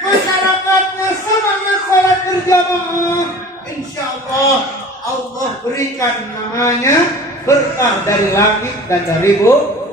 masyarakatnya semangat sholat berjamaah, insya Allah Allah berikan namanya berkah dari langit dan dari bumi.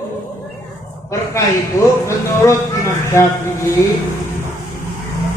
Berkah itu menurut Imam Syafi'i,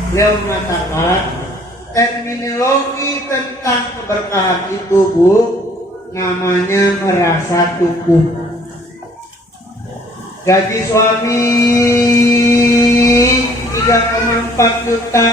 beliau mengatakan terminologi tentang keberkahan itu, Bu, namanya merasa cukup. Gaji suami 3,4 juta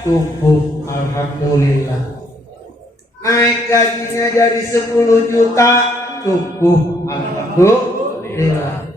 cukup, alhamdulillah. Naik gajinya jadi 10 juta cukup, alhamdulillah.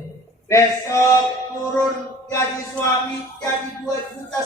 Besok turun gaji suami jadi 2,5 juta.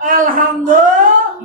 Alhamdulillah.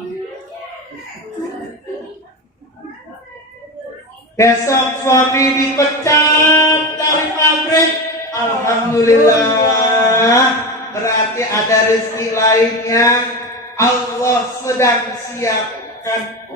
Besok suami dipecat dari pabrik, alhamdulillah. Berarti ada rezeki lain yang Allah sedang siapkan.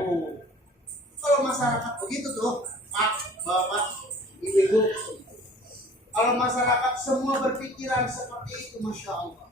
Kalau masyarakat begitu tuh, Pak, Bapak, Ibu, kalau masyarakat semua berpikiran seperti itu, Masya Allah,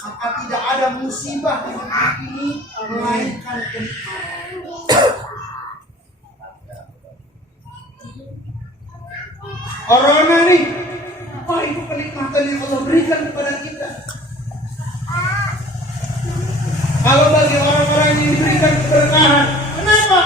maka tidak ada musibah di negeri ini melainkan gempa. Corona nih, apa itu kenikmatan yang Allah berikan kepada kita? Kalau bagi orang-orang yang diberikan keberkahan, kenapa?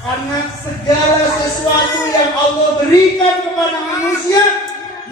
Karena segala sesuatu yang Allah berikan kepada manusia,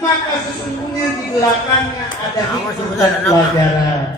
maka sesungguhnya di belakangnya ada hikmah dan pelajaran.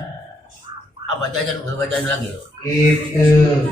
Apa jajan lagi? Itu.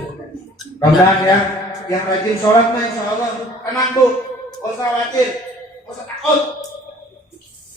Mudah-mudahan ya, yang rajin sholat mah insya Allah tenang, Bu. Gak usah khawatir, gak usah takut.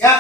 Ya,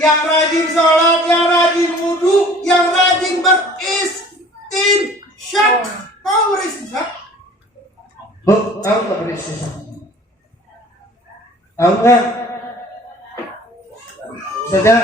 yang rajin sholat, yang rajin wudhu, yang rajin beristinsak. Tahu beristinsak? Bu, tahu nggak beristinsak? Tahu nggak? Sudah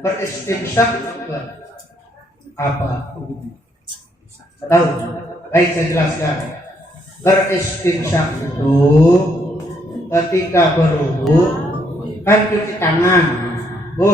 beristinsak apa? Tahu? Baik, saya jelaskan. Beristinsak itu ketika berwudu kan cuci tangan. Bu,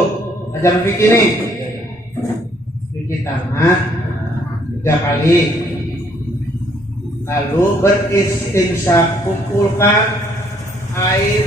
ajar fikih nih. Cuci tangan 3 kali. Lalu beristinsak, kumpulkan air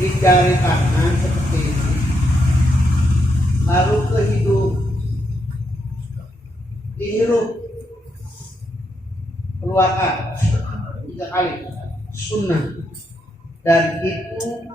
di jari tangan seperti ini. Lalu ke hidung. Dihirup. Keluarkan 3 kali, sunnah, dan itu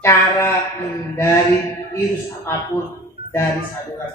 cara menghindari virus apapun dari saluran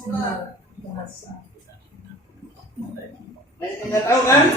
pernapasan. Banyak yang nggak tahu kan?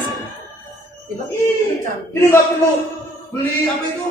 Ini nggak perlu beli apa itu?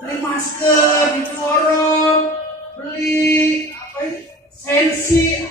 Beli masker di forum, beli apa ini? Sensi.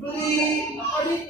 Beli apa nih?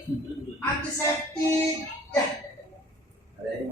Antiseptik. Ya.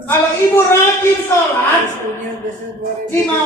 Kalau ibu rajin sholat 5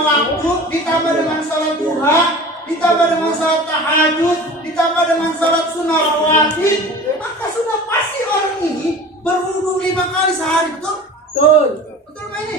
waktu, ditambah dengan sholat duha, ditambah dengan sholat tahajud, ditambah dengan sholat sunnah rawatib, maka sudah pasti orang ini berwudu 5 kali sehari, betul? Betul. Betul nggak ini?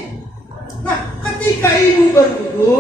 Nah, ketika ibu berwudu,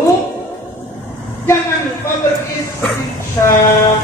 jangan lupa beristinsak.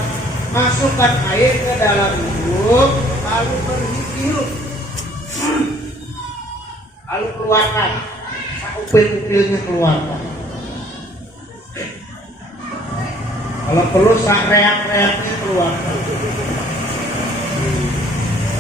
Masukkan air ke dalam mulut, lalu berhirup, lalu keluarkan, upil-upilnya keluarkan. Kalau perlu reak-reaknya keluarkan.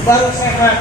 Baru sehat,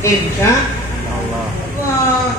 insya Allah. Wah,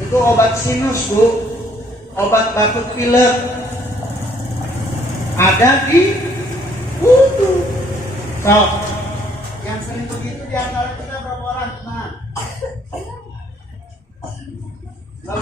itu obat sinus, Bu, obat batuk pilek. Ada di wudu. So, yang sering begitu di antara kita berapa orang? Nah,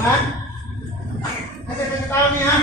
kan? Saya kasih tahu nih ya.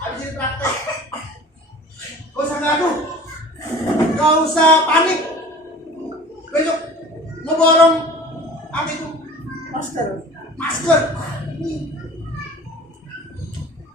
Habis ini praktek. Gak usah gaduh. nggak usah panik. Besok ngeborong apa itu? Masker.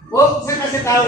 Bu, saya kasih tahu.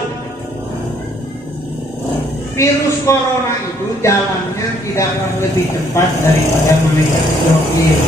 Virus corona itu jalannya tidak akan lebih cepat daripada malaikat Israfil.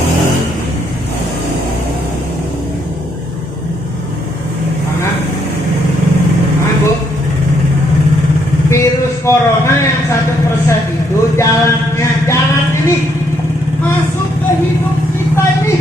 Paham? Bu? Virus corona yang 1% itu jalan ini masuk ke hidup kita ini,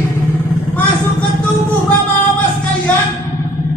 masuk ke tubuh bapak-bapak sekalian.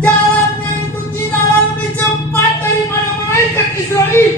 Jalannya itu tidak lebih cepat daripada malaikat Israel.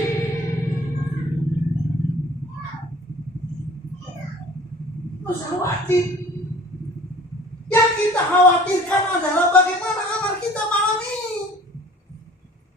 Nggak usah khawatir. Yang kita khawatirkan adalah bagaimana amal kita malam ini.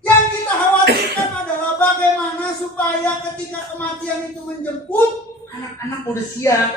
Yang kita khawatirkan adalah bagaimana supaya ketika kematian itu menjemput, anak-anak udah siap.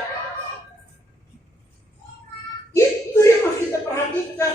Itu yang harus kita perhatikan.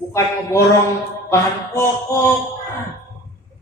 Bukan ngeborong bahan pokok,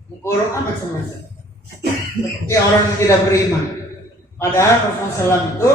ngeborong apa semacam. Seperti orang yang tidak beriman. Padahal Rasulullah SAW itu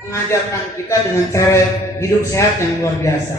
mengajarkan kita dengan cara hidup sehat yang luar biasa.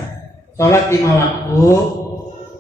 Sholat 5 waktu.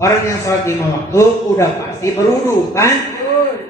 Orang yang sholat 5 waktu udah pasti berwudu, kan?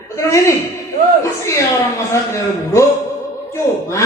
Betul ini? Masih ya orang sholat tidak berwudu. Cuma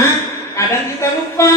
kadang kita lupa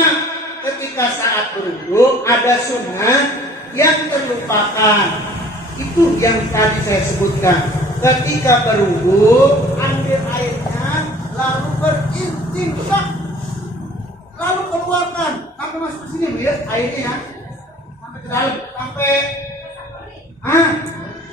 ketika saat berwudu ada sunnah yang terlupakan. Itu yang tadi saya sebutkan. Ketika berwudu, ambil airnya, lalu berinstinsak, lalu keluarkan sampai masuk ke sini, lihat airnya ya, sampai ke dalam, sampai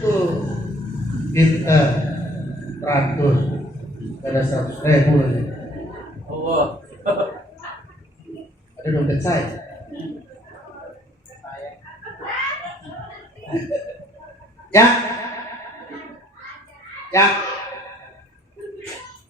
tuh kita 100 ada 100.000 lagi. Allah. Ada dompet saya. Ya,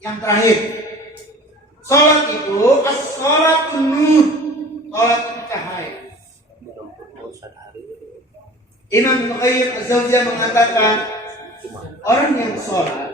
yang terakhir, sholat itu as-sholat nur, sholat cahaya. Imam Qayyim Az-Zawjiyah mengatakan orang yang sholat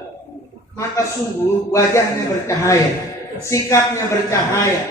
maka sungguh wajahnya bercahaya, sikapnya bercahaya,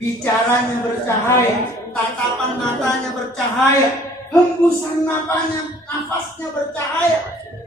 bicaranya bercahaya, tatapan matanya bercahaya, hembusan nafasnya bercahaya,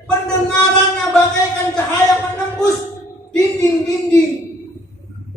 pendengarannya bagaikan cahaya menembus dinding-dinding.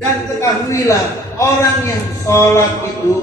Dan ketahuilah orang yang sholat itu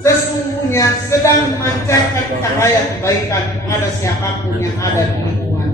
sesungguhnya sedang memancarkan cahaya kebaikan pada siapapun yang ada di lingkungan.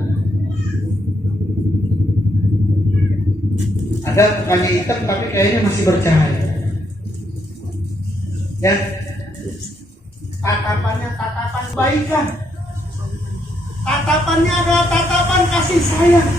Ada mukanya hitam tapi kayaknya masih bercahaya. Ya, tatapannya tatapan kebaikan. Tatapannya adalah tatapan kasih sayang.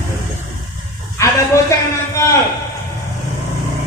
Ada bocah nakal,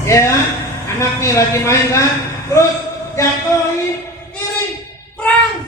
ya, anak nih lagi main kan, terus jatuhin piring, perang.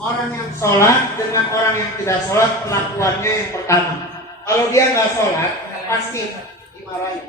Orang yang sholat dengan orang yang tidak sholat perlakuannya yang pertama. Kalau dia nggak sholat, pasti dimarahin,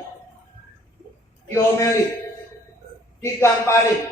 diomelin, digamparin,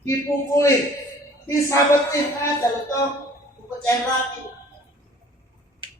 dipukulin, disabetin, jatuh, pecahin lagi.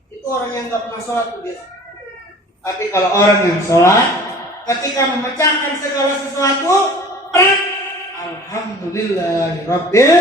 Itu orang yang nggak pernah sholat tuh biasa. Tapi kalau orang yang sholat, ketika memecahkan segala sesuatu, alhamdulillahirabbil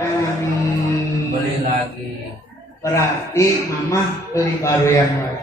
alamin. Beli lagi. Berarti mama beli baru yang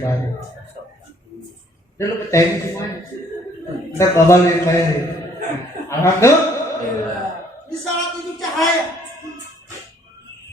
baru. Udah lu pecahin semuanya. Ntar babal yang bayar. Alhamdulillah. Di salat itu cahaya.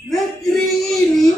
Negeri ini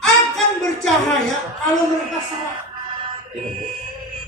akan bercahaya kalau mereka salat.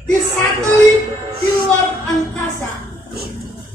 Di satelit di luar angkasa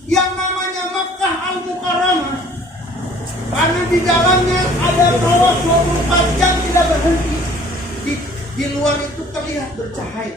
yang namanya Makkah Al-Mukarramah, karena di dalamnya ada tawaf 24 jam tidak berhenti, di luar itu terlihat bercahaya.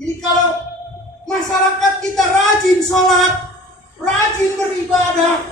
Jadi kalau masyarakat kita rajin sholat, rajin beribadah,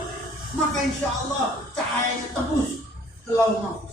maka insya Allah cahayanya tembus ke lauh mahfuz.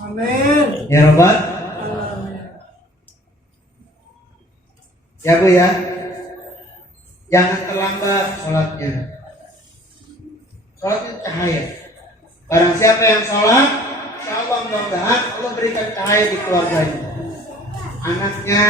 Amin. Ya Rabbal. Ya Bu ya, jangan terlambat sholatnya. Sholat itu cahaya. Barang siapa yang sholat, insya Allah mudah-mudahan Allah berikan cahaya di keluarganya. Anaknya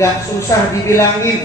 gak susah dibilangin,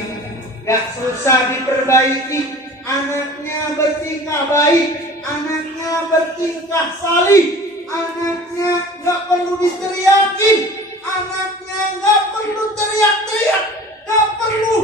gak susah diperbaiki. Anaknya bertingkah baik, anaknya bertingkah salih, anaknya gak perlu diteriakin, anaknya gak perlu teriak-teriak, gak perlu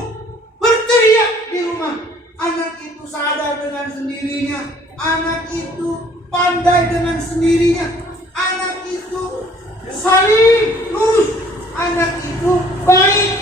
berteriak di rumah. Anak itu sadar dengan sendirinya, anak itu pandai dengan sendirinya, anak itu saling lurus, anak itu baik.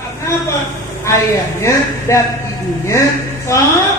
Kenapa? Ayahnya dan ibunya sholat.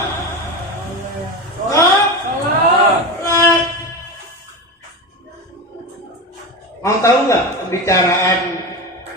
Mau tahu nggak pembicaraan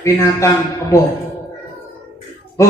binatang kebo? Bu,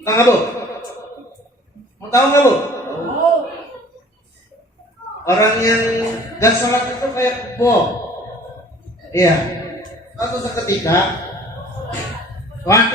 tahu nggak bu? Mau tahu nggak bu? Orang yang gak sholat itu kayak kebo. Iya. Suatu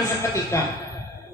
seketika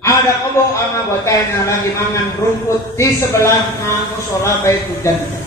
ada kebo ama bocahnya lagi mangan rumput di sebelah musola Baitul Jannah.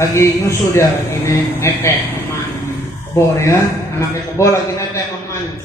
Lagi nyusu dia, ini netek emak kebo ya, anaknya kebo lagi netek emak.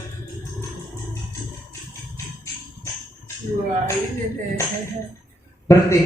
Berhenti.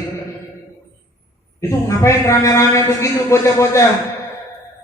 Itu ngapain rame-rame begitu bocah-bocah?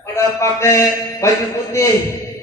Pada pakai baju putih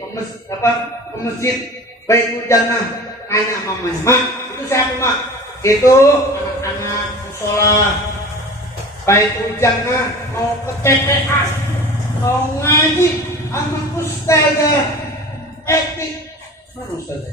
ke masjid Baitul Jannah. Tanya mamanya, "Mak, itu siapa, Mak?" "Itu anak-anak musola Baitul Jannah mau ke TPA, mau ngaji sama ustazah etik." Mana ustazah?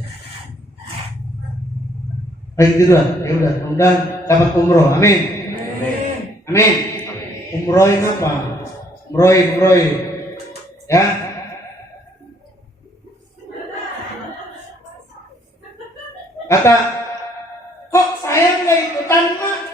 Baik itu dah, ya udah, mudah dapat umroh, amin. Amin. Umrohin apa? Umrohin, ya. Kata, "Kok saya nggak ikutan, Mak?"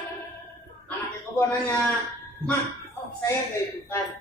Anaknya kebo nanya, "Mak, kok saya nggak ikutan?"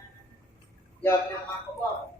Jawabnya Mak kebo,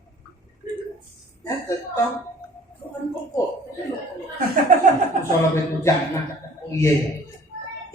"Ya tetap, bukan kebo. Musola Baitul Jannah." "Oh iya ya."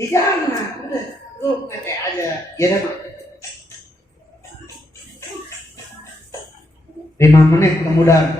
"Ya jangan, udah, lu nete aja." "Ya deh, Mak." 5 menit kemudian,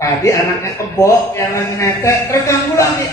tadi anaknya kebo yang lagi netek terganggu lagi.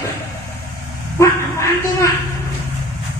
"Mak, apaan tuh, Mak?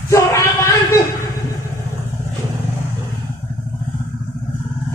Suara apaan tuh?"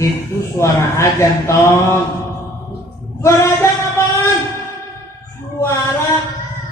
"Itu suara azan, Tong." "Suara azan apaan?" "Suara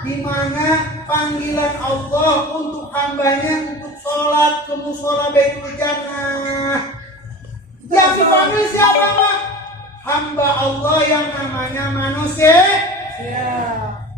di mana panggilan Allah untuk hambanya untuk sholat ke musola Baitul Jannah." "Yang dipanggil siapa, Mak?" "Hamba Allah yang namanya manusia."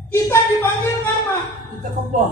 "Kita dipanggil nggak, Mak?" "Kita kebo."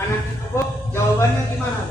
Anaknya kebo jawabannya gimana?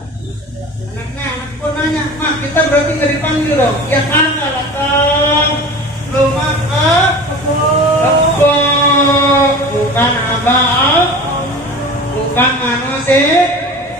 Anak kebo nanya, "Mak, kita berarti nggak dipanggil dong?" "Ya kagak lah, Tong. Lu mah kebo, bukan abah, bukan manusia."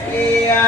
"Iya."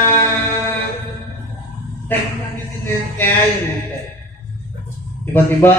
Tiba-tiba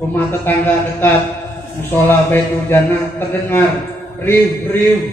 rumah tetangga dekat musola Baitul Jannah terdengar riuh.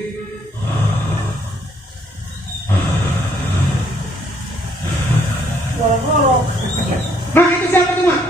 "Mak, itu siapa tuh, Mak?"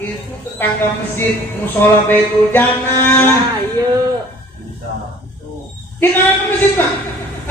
"Itu tetangga masjid musola Baitul Jannah." Iya. "Kita ke masjid, Mak?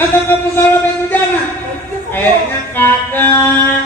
Atau ke musola Baitul Jannah?" "Kayaknya kagak."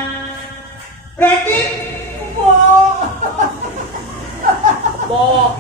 "Berarti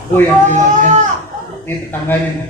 Bu yang bilang ya. Ini tetangganya.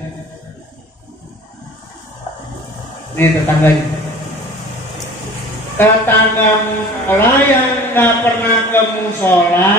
Tetanggamu sekolah yang gak pernah ke musola,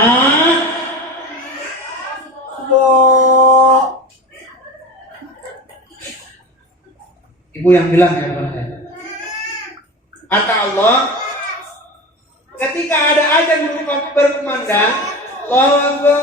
Ibu yang bilang ya, Bang. Kata Allah, ketika ada azan berkumandang, Allahu Akbar,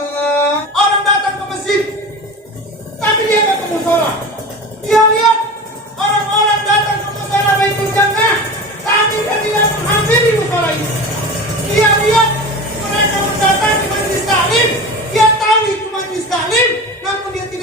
orang datang ke masjid, tapi dia nggak ke musola. Dia lihat orang-orang datang ke musola Baitul Jannah, tapi dia tidak menghampiri musola itu.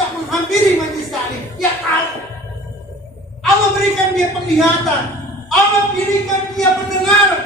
tidak menghampiri majelis taklim? Ya tahu. Allah berikan dia penglihatan, Allah berikan dia pendengaran.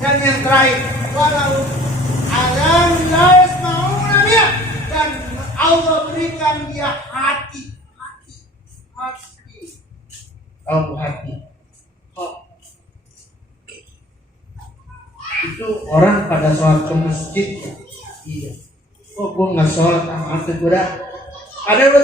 Dan yang terakhir, walau alam la yasma'una biha, dan Allah berikan dia hati. Oh, hati. Oh. Itu orang pada sholat ke masjid. Iya. Oh, gue nggak sholat sama hati gue dah. Ada udah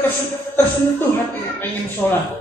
tersentuh hatinya pengen sholat.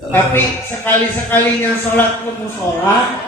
Tapi sekali-sekalinya sholat ke musola,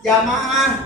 jamaah,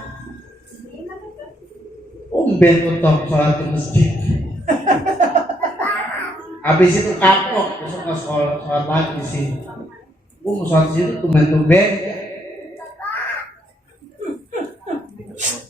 umben untuk sholat ke masjid. Habis itu kapok, besok nggak sholat lagi sih. Gue mau sholat di situ tumben-tumben.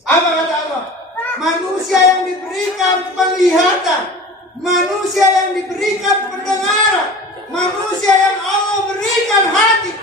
Apa kata Allah? Manusia yang diberikan penglihatan, manusia yang diberikan pendengaran, manusia yang Allah berikan hati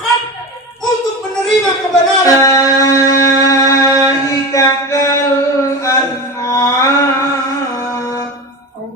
untuk menerima kebenaran.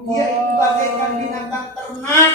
Dia itu bagaikan binatang ternak.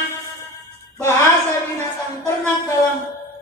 Bahasa binatang ternak dalam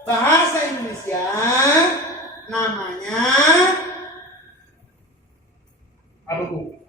bahasa Indonesia namanya apa Bu?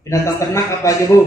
Binatang ternak apa aja Bu?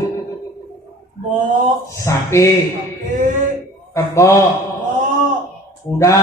Sapi, kebo, kuda,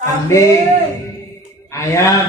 kambing, ayam.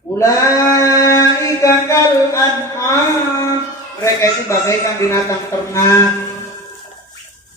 Ulaika kal an'am, mereka itu bagaikan binatang ternak.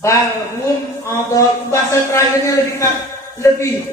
Balhum adab, bahasa terakhirnya lebih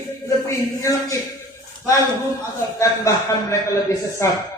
nyelkit. Balhum adab, dan bahkan mereka lebih sesat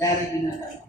dari binatang.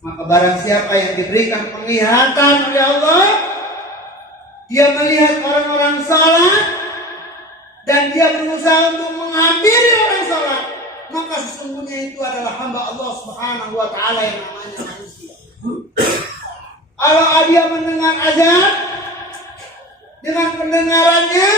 Maka barang siapa yang diberikan penglihatan oleh Allah, dia melihat orang-orang salat dan dia berusaha untuk menghampiri orang salat, maka sesungguhnya itu adalah hamba Allah Subhanahu wa taala yang namanya manusia. Kalau dia mendengar azan, dengan pendengarannya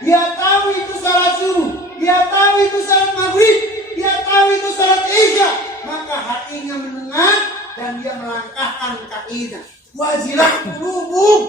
dia tahu itu salat subuh, dia tahu itu salat maghrib, dia tahu itu salat isya, maka hatinya mendengar dan dia melangkahkan kakinya. Wajilat qulubuhum,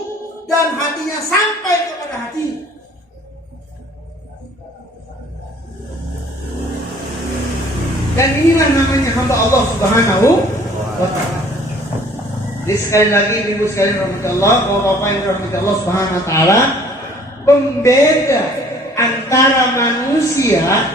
dan hatinya sampai kepada hati. Dan inilah namanya hamba Allah Subhanahu wa taala. Jadi sekali lagi Ibu sekalian rahmati Allah, Bapak yang rahmati Allah Subhanahu wa taala, pembeda antara manusia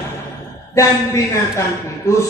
dan binatang itu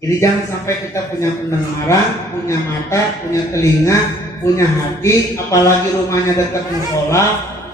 Jadi jangan sampai kita punya pendengaran, punya mata, punya telinga, punya hati, apalagi rumahnya dekat musola.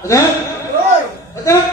Betul? Betul?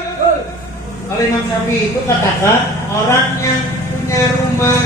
Kalau Imam Syafi'i itu katakan orang yang punya rumah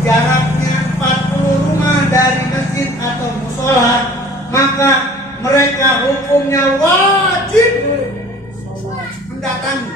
jaraknya 40 rumah dari masjid atau musola, maka mereka hukumnya wajib mendatangi.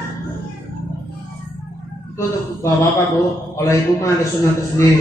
Itu untuk bapak-bapak Bu, oleh ibu mah ada sunnah tersendiri.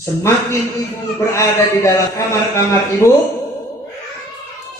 Semakin ibu berada di dalam kamar-kamar ibu,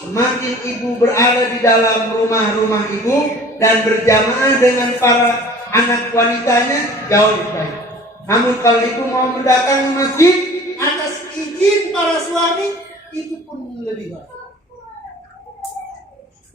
semakin ibu berada di dalam rumah-rumah ibu dan berjamaah dengan para anak wanitanya, jauh lebih baik. Namun kalau ibu mau mendatangi masjid atas izin para suami, itu pun lebih baik.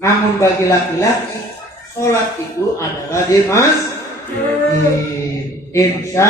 Namun bagi laki-laki, sholat itu adalah di masjid. Insya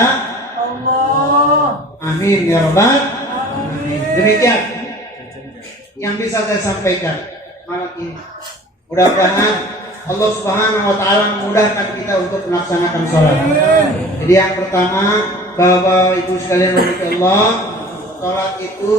Allah. Amin ya rabbal alamin. Demikian yang bisa saya sampaikan malam ini. Mudah-mudahan Allah Subhanahu wa taala memudahkan kita untuk melaksanakan sholat. Jadi yang pertama, Bapak Ibu sekalian rahmati Allah, sholat itu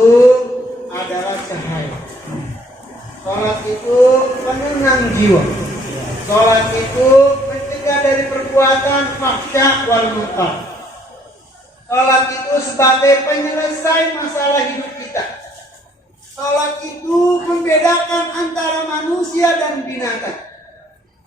adalah cahaya. Sholat itu penenang jiwa. Sholat itu mencegah dari perbuatan fahsya wal munkar. Sholat itu sebagai penyelesai masalah hidup kita. Sholat itu membedakan antara manusia dan binatang.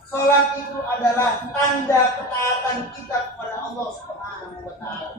Sholat itu adalah tanda ketaatan kita kepada Allah Subhanahu wa taala.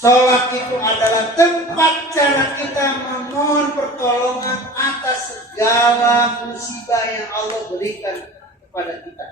Sholat itu adalah tempat cara kita memohon pertolongan atas segala musibah yang Allah berikan kepada kita.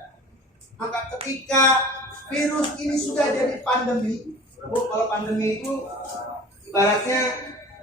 Maka ketika virus ini sudah jadi pandemi, Bu, kalau pandemi itu ibaratnya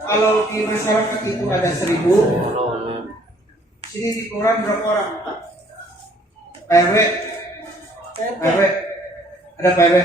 kalau di masyarakat itu ada 1000, sini di kelurahan berapa orang? PRW, ada PRW,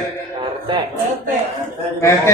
PRT,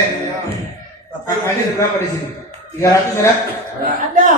angkanya ada berapa di sini? 300 ada?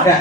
Ada.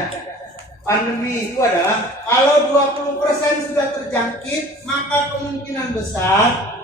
Pandemi itu adalah kalau 20% sudah terjangkit, maka kemungkinan besar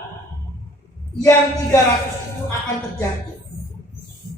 yang 300 itu akan terjangkit.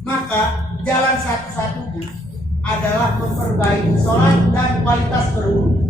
Maka jalan satu-satunya adalah memperbaiki sholat dan kualitas berwudu.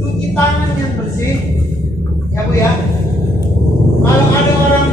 Cuci tangan yang bersih, ya Bu ya. Kalau ada orang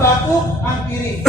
batuk, hampiri.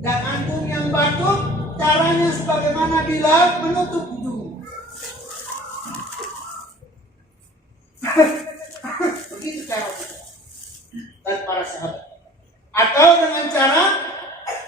Dan antum yang batuk, caranya sebagaimana Bilal menutup hidung. Begitu cara kita dan para sahabat. Atau dengan cara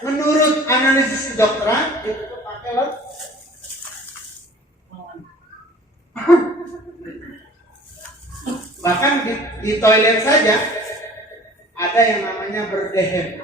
menurut analisis kedokteran itu pakai lem. Bahkan di toilet saja ada yang namanya berdehem.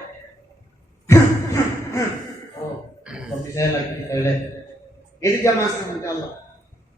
Oh, seperti saya lagi di toilet. Itu jamaah sekalian Allah.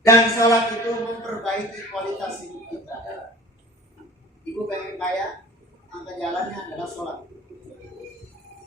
Dan sholat itu memperbaiki kualitas hidup kita. Ibu pengen kaya, angka jalannya adalah sholat.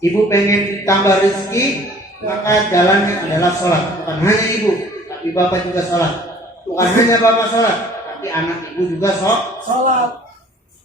Ibu pengen tambah rezeki, maka jalannya adalah sholat. Bukan hanya ibu, tapi bapak juga sholat. Bukan hanya bapak sholat, tapi anak ibu juga sholat.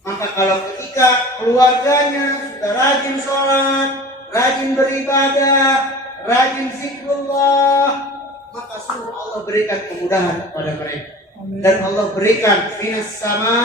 Maka kalau ketika keluarganya sudah rajin sholat, rajin beribadah, rajin zikrullah, maka sungguh Allah berikan kemudahan kepada mereka. Dan Allah berikan minas sama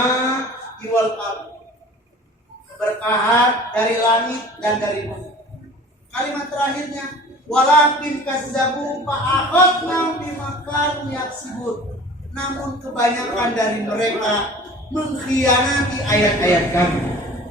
wal ardh, keberkahan dari langit dan dari bumi. Kalimat terakhirnya, walakin kazzabu fa'akhadnahum bima kanu yaksibun. Namun kebanyakan dari mereka mengkhianati ayat-ayat kami,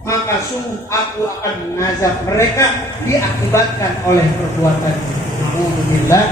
maka sungguh aku akan mengazab mereka diakibatkan oleh perbuatan. Na'udzubillah,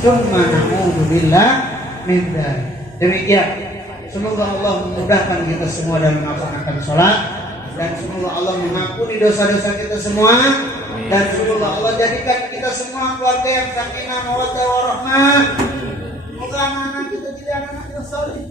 summa na'udzubillah min dzalik. Demikian, semoga Allah memudahkan kita semua dalam melaksanakan sholat, dan semoga Allah mengampuni dosa-dosa kita semua, dan semoga Allah jadikan kita semua keluarga yang sakinah mawaddah warahmah. Semoga anak-anak kita jadi anak-anak yang saleh.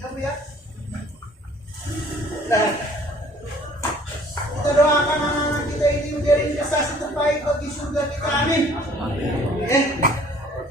Ya Bu ya. Nah, kita doakan anak-anak kita ini menjadi investasi terbaik bagi surga kita, amin.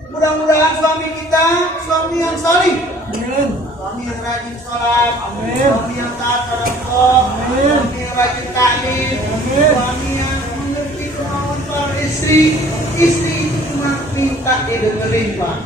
Mudah-mudahan suami kita suami yang saleh, suami yang rajin sholat, suami yang taat pada Allah, suami yang rajin taklim, suami yang mengerti kemauan para istri itu cuma minta didengerin Pak.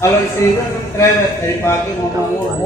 Kalau istri itu cerewet dari pagi ngomong,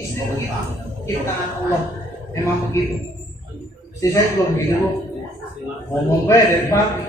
istri begitu, ciptaan Allah memang begitu. Istri saya belum begitu, ngomong gue dari pagi.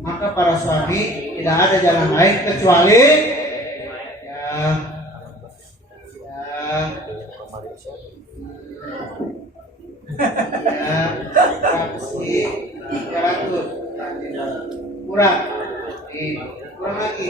Maka para suami tidak ada jalan lain kecuali kurang lagi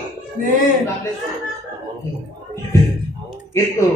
itu.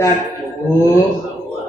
Dan ibu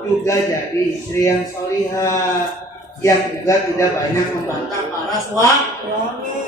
juga jadi istri yang solihah, yang juga tidak banyak membantah para suami.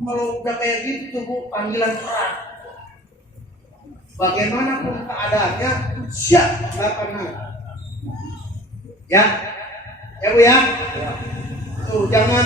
Kalau udah kayak gitu Bu, panggilan perang. Bagaimanapun keadaannya, siap bakal ya Bu ya. Tuh jangan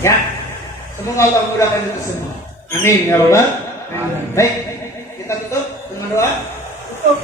ya. Semoga Allah mudahkan kita semua. Amin ya Rabbal alamin. Baik, kita tutup dengan doa. Tutup.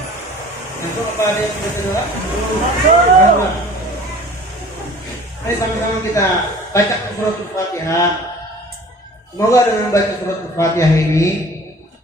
Masuk apa ada yang bisa doa? Masuk. Mari sama-sama kita baca surat Al-Fatihah. Semoga dengan baca surat Al-Fatihah ini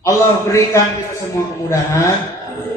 Allah berikan kita semua kemudahan,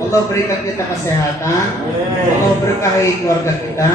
Allah berikan kita kesehatan, Allah berkahi keluarga kita,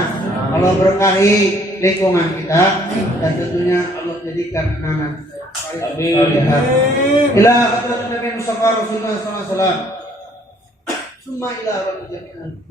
Allah berkahi lingkungan kita, dan tentunya Allah jadikan anak kita. Bila hadratin Nabi Mustafa Rasulullah sallallahu alaihi wasallam. summa ila rabbil jami'an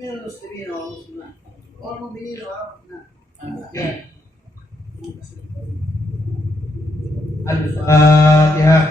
minal muslimin wal muslimat wal mu'minin wal mu'minat. Al-Fatihah.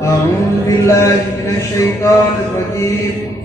A'udzu billahi minasy syaithanir rajim.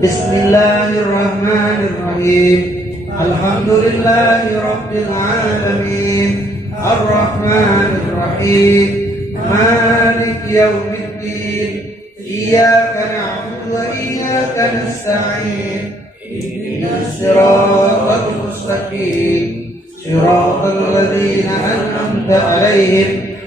Bismillahirrahmanirrahim. Alhamdulillahi rabbil alamin. Ar-Rahmanir Rahim. Maliki yaumiddin. Iyyaka na'budu wa iyyaka nasta'in. Ihdinas siratal mustaqim. Siratal ladzina an'amta 'alaihim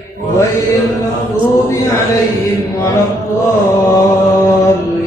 ghairil maghdubi 'alaihim waladdallin.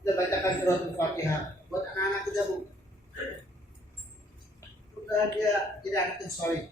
Kita bacakan surat Al-Fatihah buat anak-anak kita, Bu. Mudah-mudahan dia jadi anak yang soleh.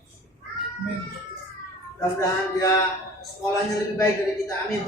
Mudah-mudahan dia sekolahnya lebih baik dari kita. Amin.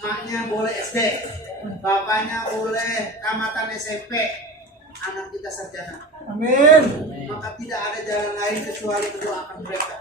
Maknya boleh SD, bapaknya boleh tamatan SMP, anak kita sarjana. Amin. Maka tidak ada jalan lain kecuali berdoakan mereka.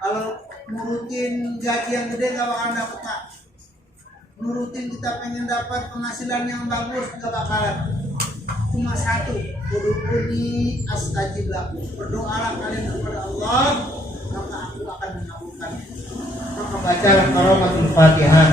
Kalau nurutin gaji yang gede gak bakalan dapat, Pak. Nurutin kita pengen dapat penghasilan yang bagus gak bakalan. Cuma satu, udhuni astajib lakum. Berdoalah kalian kepada Allah, maka aku akan mengabulkan. Maka bacalah Qara'atul Fatihah.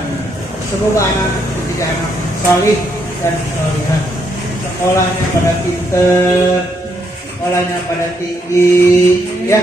Semoga anak-anak menjadi anak salih dan salihah. Sekolahnya pada pinter, sekolahnya pada tinggi. Ya,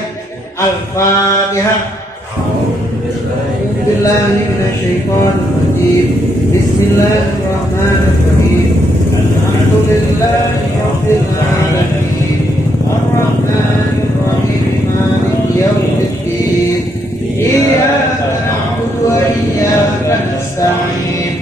Al-Fatihah. A'udzubillahi minasyaitonir rajim. Bismillahirrahmanirrahim. Alhamdulillahi rabbil alamin. Ar-Rahmanir Rahim. Maliki yaumiddin. Iyyaka na'budu wa iyyaka nasta'in.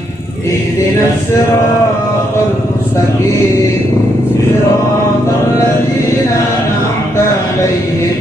Ihdinas siratal mustaqim. Siratal ladzina an'amta 'alaihim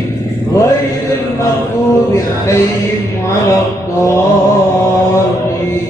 ghairil maghdubi 'alaihim waladdallin.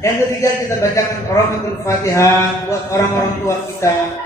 Yang ketiga, kita bacakan Qara'atul Fatihah buat orang-orang tua kita.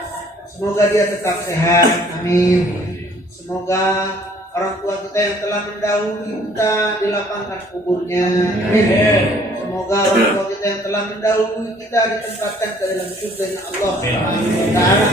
Semoga dia tetap sehat. Amin. Semoga orang tua kita yang telah mendahului kita dilapangkan kuburnya. Amin. Semoga orang tua kita yang telah mendahului kita ditempatkan ke dalam surga Allah Subhanahu wa taala.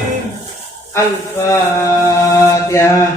Al-Fatihah.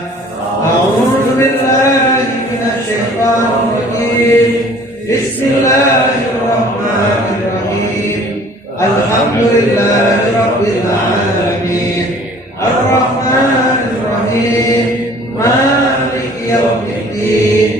A'udzu billahi minasy syaithanir rajim. Bismillahirrahmanirrahim. Alhamdulillahi rabbil alamin. Ar-Rahmanir Rahim. Maliki yaumiddin.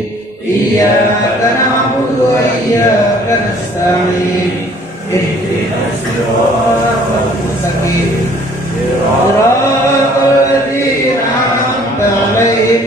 Iyyaka na'budu wa iyyaka nasta'in. Ihdinas siratal mustaqim. Siratal ladzina an'amta 'alaihim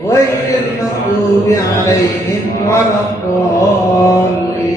ghairil maghdubi 'alaihim waladdallin.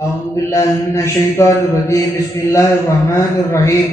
A'udzu billahi minasy syaithanir rajim. Bismillahirrahmanirrahim.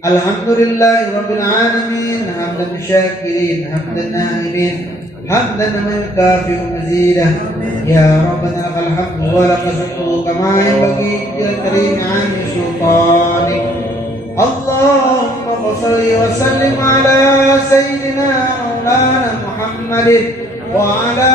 Alhamdulillahi rabbil alamin. Hamdan syakirin, hamdan na'imin, hamdan man yukafi'u mazidah. Ya Rabbana lakal hamdu wa lakal syukru kama yanbaghi lil karim 'ani sultanik. Allahumma shalli wa sallim ala sayyidina maulana Muhammadin wa ala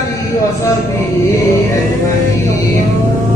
alihi wa sahbihi ajma'in.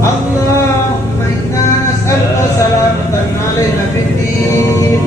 Allahumma inna nas'aluka salamatan 'alaina fid din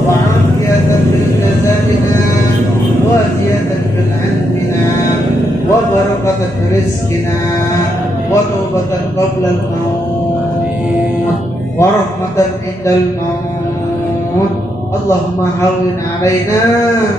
wa 'afiyatan fil jasadina wa ziyadatan fil 'ilmina wa barakatan fil rizqina wa tawbatan qabla al-maut wa rahmatan indal maut. Allahumma hawwin 'alaina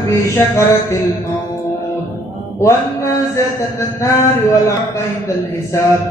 fi syakaratil maut wan nazatan an-nar wal 'afwa indal hisab.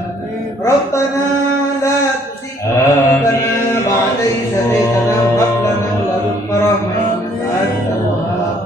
Rabbana la tuzigh qulubana ba'da idh hadaytana wa hab lana min ladunka rahmah innaka antal wahhab.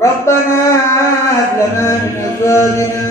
Rabbana hab lana min azwajina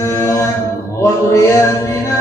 wa dhurriyyatina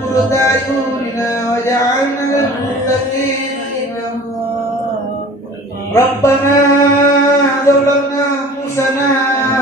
qurrata a'yunina waj'alna lil muttaqina imama. Rabbana zalamna anfusana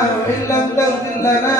wa in lam taghfir lana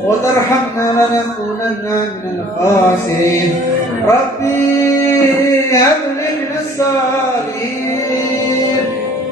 wa tarhamna lanakunanna minal khasirin. Rabbi hab li minas salihin.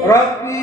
Rabbi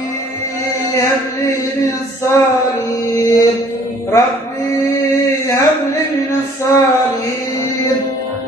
hab li minas salihin. Rabbi hab li minas الصالحين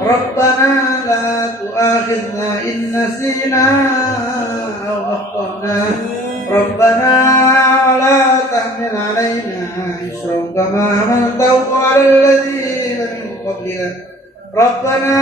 ربنا لا تؤاخذنا إن نسينا أو أخطأنا ربنا لا تحمل علينا إصرا كما حملته على الذين من قبلنا ربنا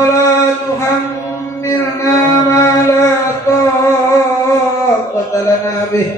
ولا تحملنا ما لا طاقة لنا به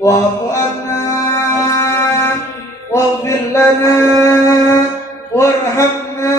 واعف عنا واغفر لنا وارحمنا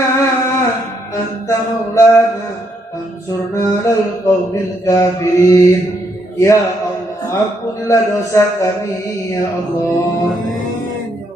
أنت مولانا فانصرنا على القوم الكافرين يا الله ampunilah dosa kami ya Allah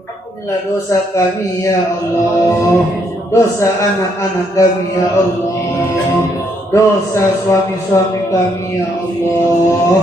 ampunilah dosa kami ya Allah dosa anak-anak kami ya Allah dosa suami-suami kami ya Allah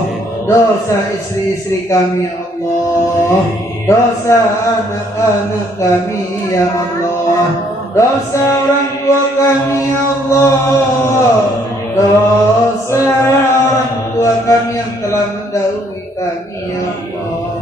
dosa istri-istri kami ya Allah dosa anak-anak kami ya Allah dosa orang tua kami ya Allah dosa orang tua kami yang telah mendahului kami ya Allah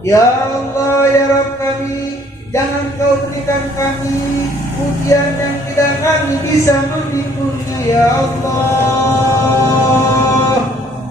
ya Allah ya Rabb kami jangan kau berikan kami ujian yang tidak kami bisa memikulnya ya Allah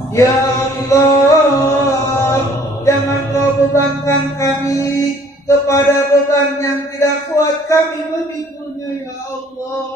ya Allah jangan kau bebankan kami kepada beban yang tidak kuat kami memikulnya ya Allah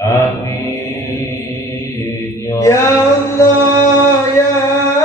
Amin ya Allah ya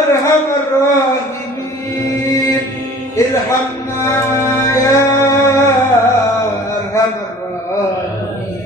Arhamar Rahimin irhamna ya Arhamar Rahimin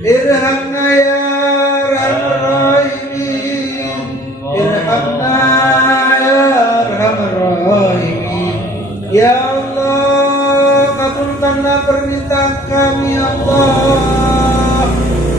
irhamna ya Arhamar Rahimin irhamna ya Arhamar Rahimin ya Allah kabulkanlah permintaan kami ya Allah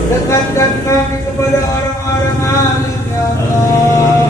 dekatkan kami kepada orang-orang alim ya Allah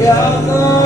ya Allah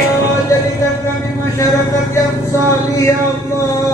jadikan kami masyarakat yang salih ya Allah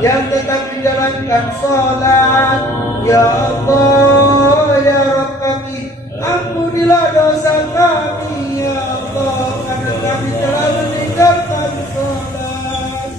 yang tetap menjalankan sholat ya Allah ya Rabb kami ampunilah dosa kami ya Allah karena kami telah meninggalkan sholat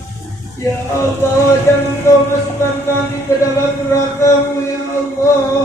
ya Allah jangan kau masukkan kami ke dalam neraka-Mu ya Allah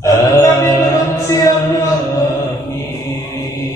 kami belum siap ya Allah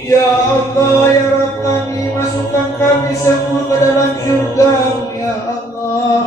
ya Allah ya Rabb kami masukkan kami semua ke dalam surga-Mu ya Allah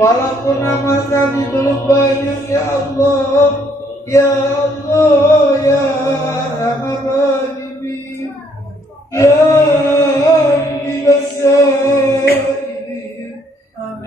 walaupun amal kami belum banyak ya Allah ya Allah ya Arhamar Rahimin ya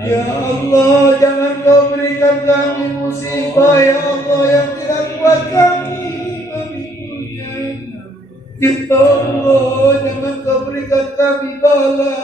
ya Allah jangan kau berikan kami musibah ya Allah yang tidak kuat kami memikulnya ya Allah jangan kau berikan kami bala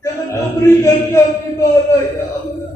jangan kau berikan kami bala ya Allah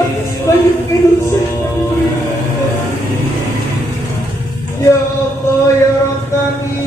atas banyaknya dosa yang kami berikan ya Allah ya Rabb kami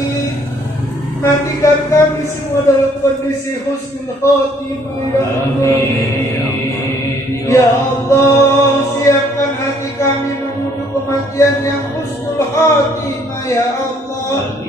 matikan kami semua dalam kondisi husnul khotimah ya Allah ya Allah siapkan hati kami menuju kematian yang husnul khotimah ya Allah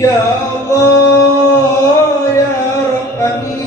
ya Allah ya Rabb kami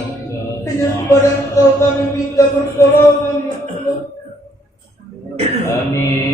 hanya kepada Engkau kami minta pertolongan ya Allah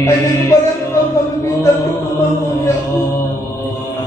hanya kepada Engkau kami minta pertolongan ya Allah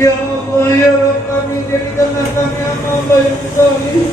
ya Allah ya Rabb kami jadikanlah kami hamba yang salih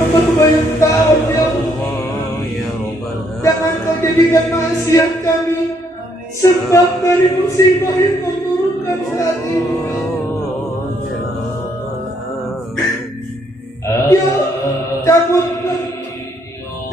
hamba yang taat ya Allah jangan kau jadikan maksiat kami sebab dari musibah yang kau turunkan saat ini ya cabutlah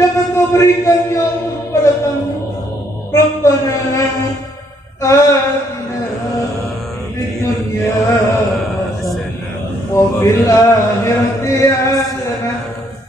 jangan kau berikan ya Allah kepada kami Rabbana atina dunia hasanah wa fil akhirati hasanah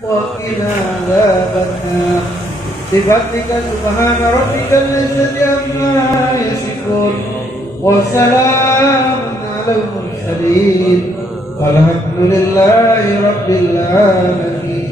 wa qina adzabannar Sifatika subhana rabbikal izzati amma yasifun wa salamun alal mursalin walhamdulillahi rabbil alamin.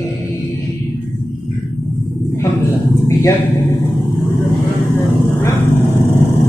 Alhamdulillah. Demikian.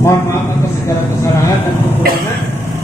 Mohon maaf atas segala kesalahan dan kekurangan.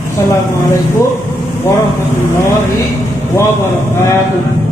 Assalamualaikum warahmatullahi wabarakatuh.